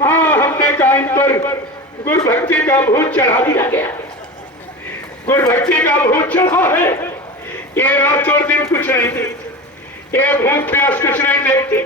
हाँ, हमने कहा इन पर गुरु भक्ति का भूत चढ़ा दिया गया, गुरु भक्ति का भूत चढ़ा है। ये रात और दिन कुछ नहीं देखते, ये भूत प्यास कुछ नहीं देखते,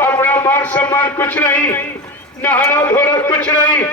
अपना मान सम्मान कुछ नहीं, नहाना धोना कुछ नहीं,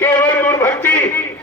केवल गुरु भक्ति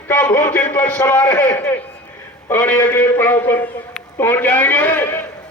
का भूत इन पर सवार है। और ये अगले पड़ाव पर पहुंच जाएंगे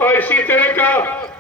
और इसी तरह का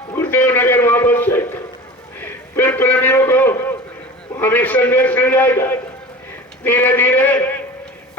गुरुदेव नगर वहां बस जाएगा। फिर प्रेमियों को हमें संदेश मिल जाएगा। धीरे धीरे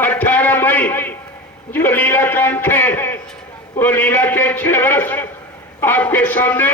18 मई जो लीला कांड है, वो लीला के 6 वर्ष आपके सामने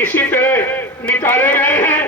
इसी तरह निकाले गए हैं,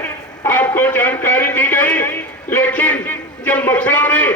आपको जानकारी दी गई। लेकिन जब मथुरा में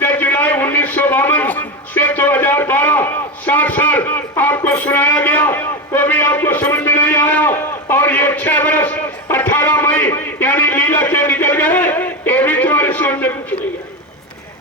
10 जुलाई 1952 से 2012 7 साल आपको सुनाया गया, वो भी आपको समझ में नहीं आया। और ये 6 वर्ष 18 मई यानी लीला के निकल गए, ये भी तुम्हारे समझ में कुछ नहीं आया।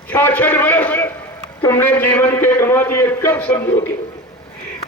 66 वर्ष तुमने जीवन के गंवा दिए, कब समझोगे,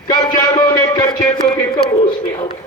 कब जागोगे, कब चेतोगे, कब होश में आओगे,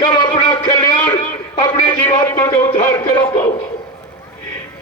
कब अपना कल्याण अपने जीवात्मा का उद्धार करा पाओगे।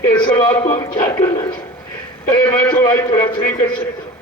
ये सब आपको विचार करना चाहिए। अरे मैं तो आज प्रार्थना कर सकता हूँ,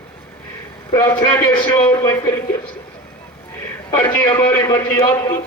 प्रार्थना के सिवा और मैं कर क्या सकता। अर्जी हमारी मर्जी आपकी,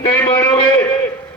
नहीं मानोगे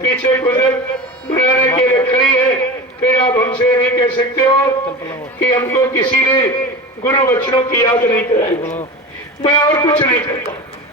पीछे कुदरत बनाने के लिए खड़ी है। फिर आप हमसे नहीं कह सकते हो कि हमको किसी ने गुरु वचनों की याद नहीं कराई। मैं और कुछ नहीं करता,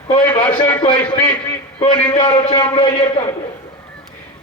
कोई भाषण, कोई स्पीच, कोई निंदा आलोचना, ये काम।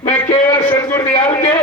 मैं केवल सदगुरु दयाल के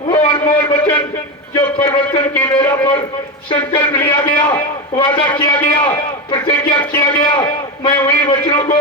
वो अनमोल वचन जो परिवर्तन की वेला पर संकल्प लिया गया, वादा किया गया, प्रतिज्ञा किया गया, मैं वही वचनों को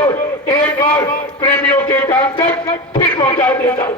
एक बार प्रेमियों के कान तक फिर पहुंचा देता हूं।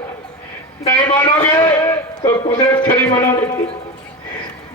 नहीं मानोगे तो कुदरत खड़ी बना देती।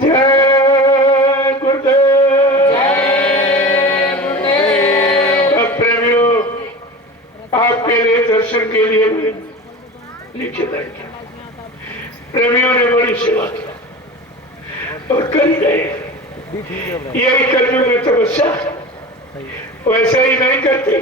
जय गुरुदेव। अब प्रेमियों, आपके लिए दर्शन के लिए नीचे बैठ गया। प्रेमियों ने बड़ी सेवा की, और कर ही रहे। यही कलयुग में तपस्या, वैसे ही नहीं करते।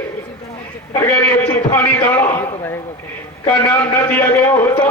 अगर ये तूफानी दौड़ा का नाम न दिया गया होता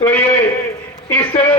तो ये इस तरह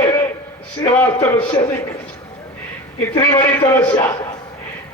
सेवा तपस्या नहीं करती। इतनी बड़ी तपस्या,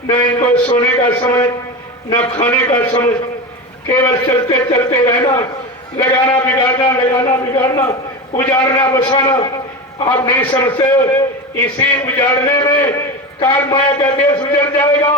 न इनको सोने का समय न खाने का समय, केवल चलते चलते रहना, लगाना बिगाड़ना, उजाड़ना बसाना। आप नहीं समझते, इसी उजाड़ने में काल माया का देश उजड़ जाएगा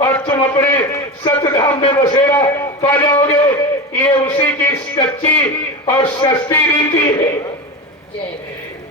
और तुम अपने सतधाम में बसेरा पा जाओगे। ये उसी की सच्ची और सस्ती रीति है।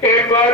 एक बार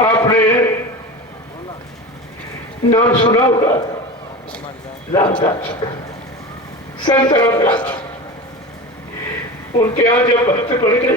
आपने नाम सुना होगा रामदास, संत रामदास। उनके यहाँ जब भक्त बढ़ गए,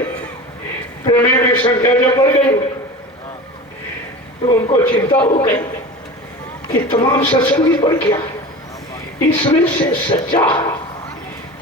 प्रेमियों की संख्या जब बढ़ गई तो उनको चिंता हो गई कि तमाम सत्संगी बढ़ गया, इसमें से सच्चा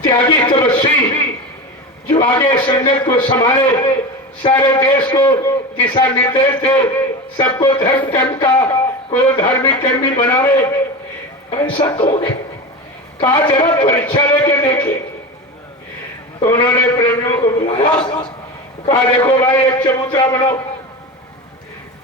त्यागी तपस्वी जो आगे संगत को संभाले, सारे देश को दिशा निर्देश दे, सबको धर्म कर्म का को धार्मिक कर्मी बनावे, ऐसा कौन है? कहा जरा परीक्षा लेके देखे। तो उन्होंने प्रेमियों को बुलाया, कहा देखो भाई एक चबूतरा बनाओ।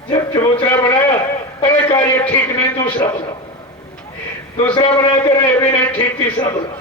जब चबूतरा बनाया, अरे कहा ये ठीक नहीं, दूसरा बनाओ। दूसरा बनाया, कर ये भी नहीं ठीक, तीसरा बनाओ।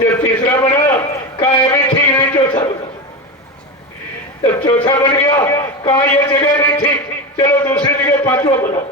जब तीसरा बनाया, कहा ये भी ठीक नहीं, चौथा बनाओ। जब चौथा बन गया, कहा ये जगह नहीं ठीक, चलो दूसरी जगह पांचवा बनाओ।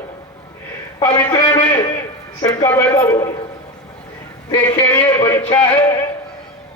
अब इतने में शंका पैदा हो गई। देखिए ये परीक्षा है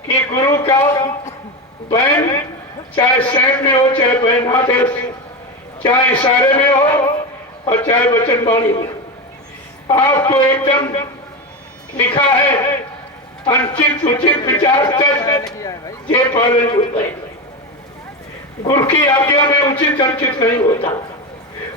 कि गुरु का बहन चाहे सैन में हो, चाहे बहन हाथ, चाहे इशारे में हो और चाहे वचन वाणी में, आपको एकदम लिखा है अनुचित उचित विचार तक ये पालन होता है। गुरु की आज्ञा में उचित अनुचित नहीं होता।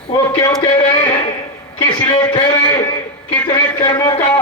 वो क्यों कह रहे हैं, किस लिए कह रहे हैं, कितने कर्मों का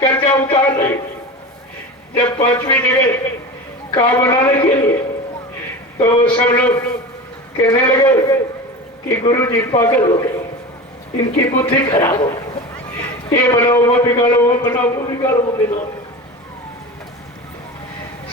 कर्जा उतार रहे। जब पांचवी जगह का बनाने के लिए तो सब लोग कहने लगे कि गुरुजी पागल हो गए, इनकी बुद्धि खराब हो, ये बनाओ वो बिगाड़ो, वो बनाओ वो बिगाड़ो, वो बिगाड़ो।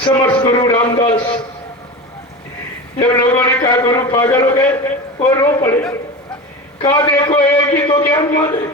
समर्थ गुरु रामदास जब लोगों ने कहा गुरु पागल हो गए, वो रो पड़े। कहा देखो एक ही तो ज्ञान है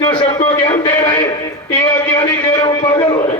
जो सबको ज्ञान दे रहे हैं, ये अज्ञानी कह रहे, वो पागल हो रहे।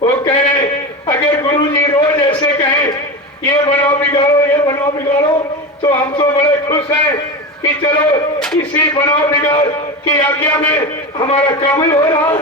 वो कह रहे अगर गुरु जी रोज ऐसे कहें ये बनाओ बिगाड़ो, ये बनाओ बिगाड़ो, तो हम तो बड़े खुश हैं कि चलो इसी बनाओ बिगाड़ की आज्ञा में हमारा काम ही हो रहा है,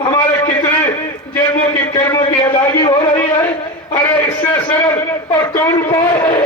हमारे कितने जन्मों की कर्मों की अदायगी हो रही है। अरे इससे सरल और कौन उपाय है?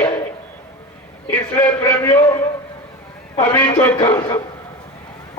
इसलिए प्रेमियों अभी तो कम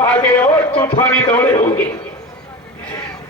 आगे और तूफानी दौड़े होंगे,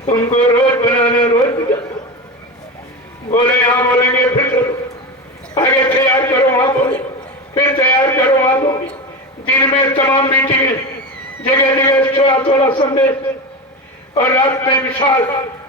तुमको रोज बनाना, रोज बिगाड़ना। बोले यहाँ बोलेंगे, फिर चलो आगे तैयार करो, वहां बोले, फिर तैयार करो, वहां बोले। दिन में तमाम मीटिंग, जगह जगह थोड़ा संदेश, और रात में विशाल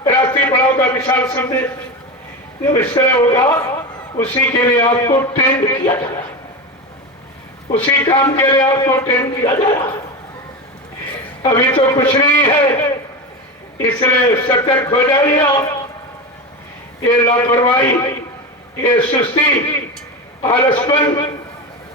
रात्रि पड़ाव का विशाल संदेश। जब इस तरह होगा, उसी के लिए आपको ट्रेन किया जा रहा है, उसी काम के लिए आपको ट्रेन किया जा रहा है। अभी तो कुछ नहीं है, इसलिए सतर्क हो जाइए आप। ये लापरवाही, ये सुस्ती, आलसपन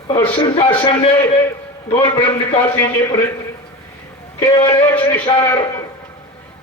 और शंका संदेह, भूल भ्रम निकाल दीजिए। केवल एक निशाना रखो,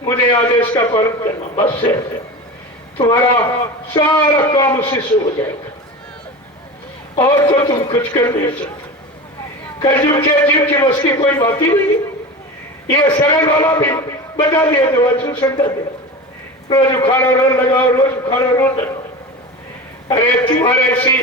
मुझे आदेश का पालन करना, बस से तुम्हारा सारा काम उसी से हो जाएगा। और तो तुम कुछ कर नहीं सकते। कलयुग के जीव की बस की कोई बात ही नहीं। ये सरल वाला भी बता दिया, तो अच्छी संता दे, रोज उखाड़ो रोज लगाओ, रोज उखाड़ो रोज लगाओ। अरे तुम्हारे ऐसी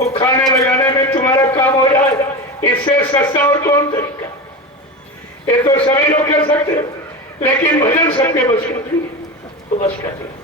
उखाड़ने लगाने में तुम्हारा काम हो जाए, इससे सस्ता और कौन तरीका? ये तो सभी लोग कर सकते हैं, लेकिन भजन सबके बस का नहीं, तो बस का नहीं।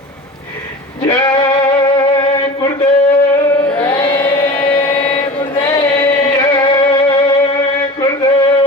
जय गुरुदेव, जय गुरुदेव, जय गुरुदेव,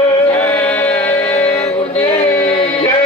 जय गुरुदेव, जय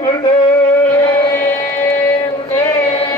गुरुदेव, जय गुरुदेव।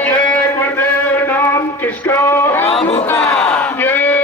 जय गुरुदेव। नाम किसका? प्रभु का। जय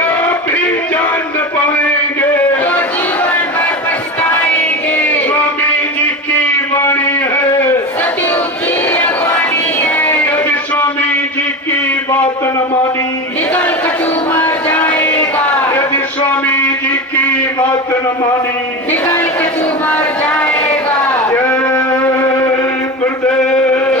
बात न मानी निकल के तू मर जाएगा। जय गुरुदेव।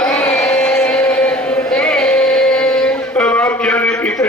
अब आप जाने पीते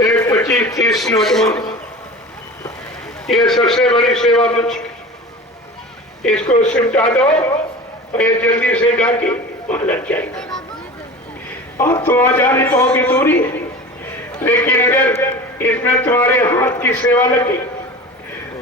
एक 25-30 नौजवान, ये सबसे बड़ी सेवा बन चुकी, इसको सिमटा दो और ये जल्दी से जाके वहां लग जाएगा। आप तो वहां जा नहीं पाओगे, दूरी है, लेकिन अगर इसमें तुम्हारे हाथ की सेवा लगी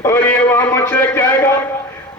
और ये वहां मंच लग जाएगा,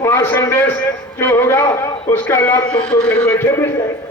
वहां संदेश जो होगा उसका लाभ तुमको घर बैठे मिल जाएगा।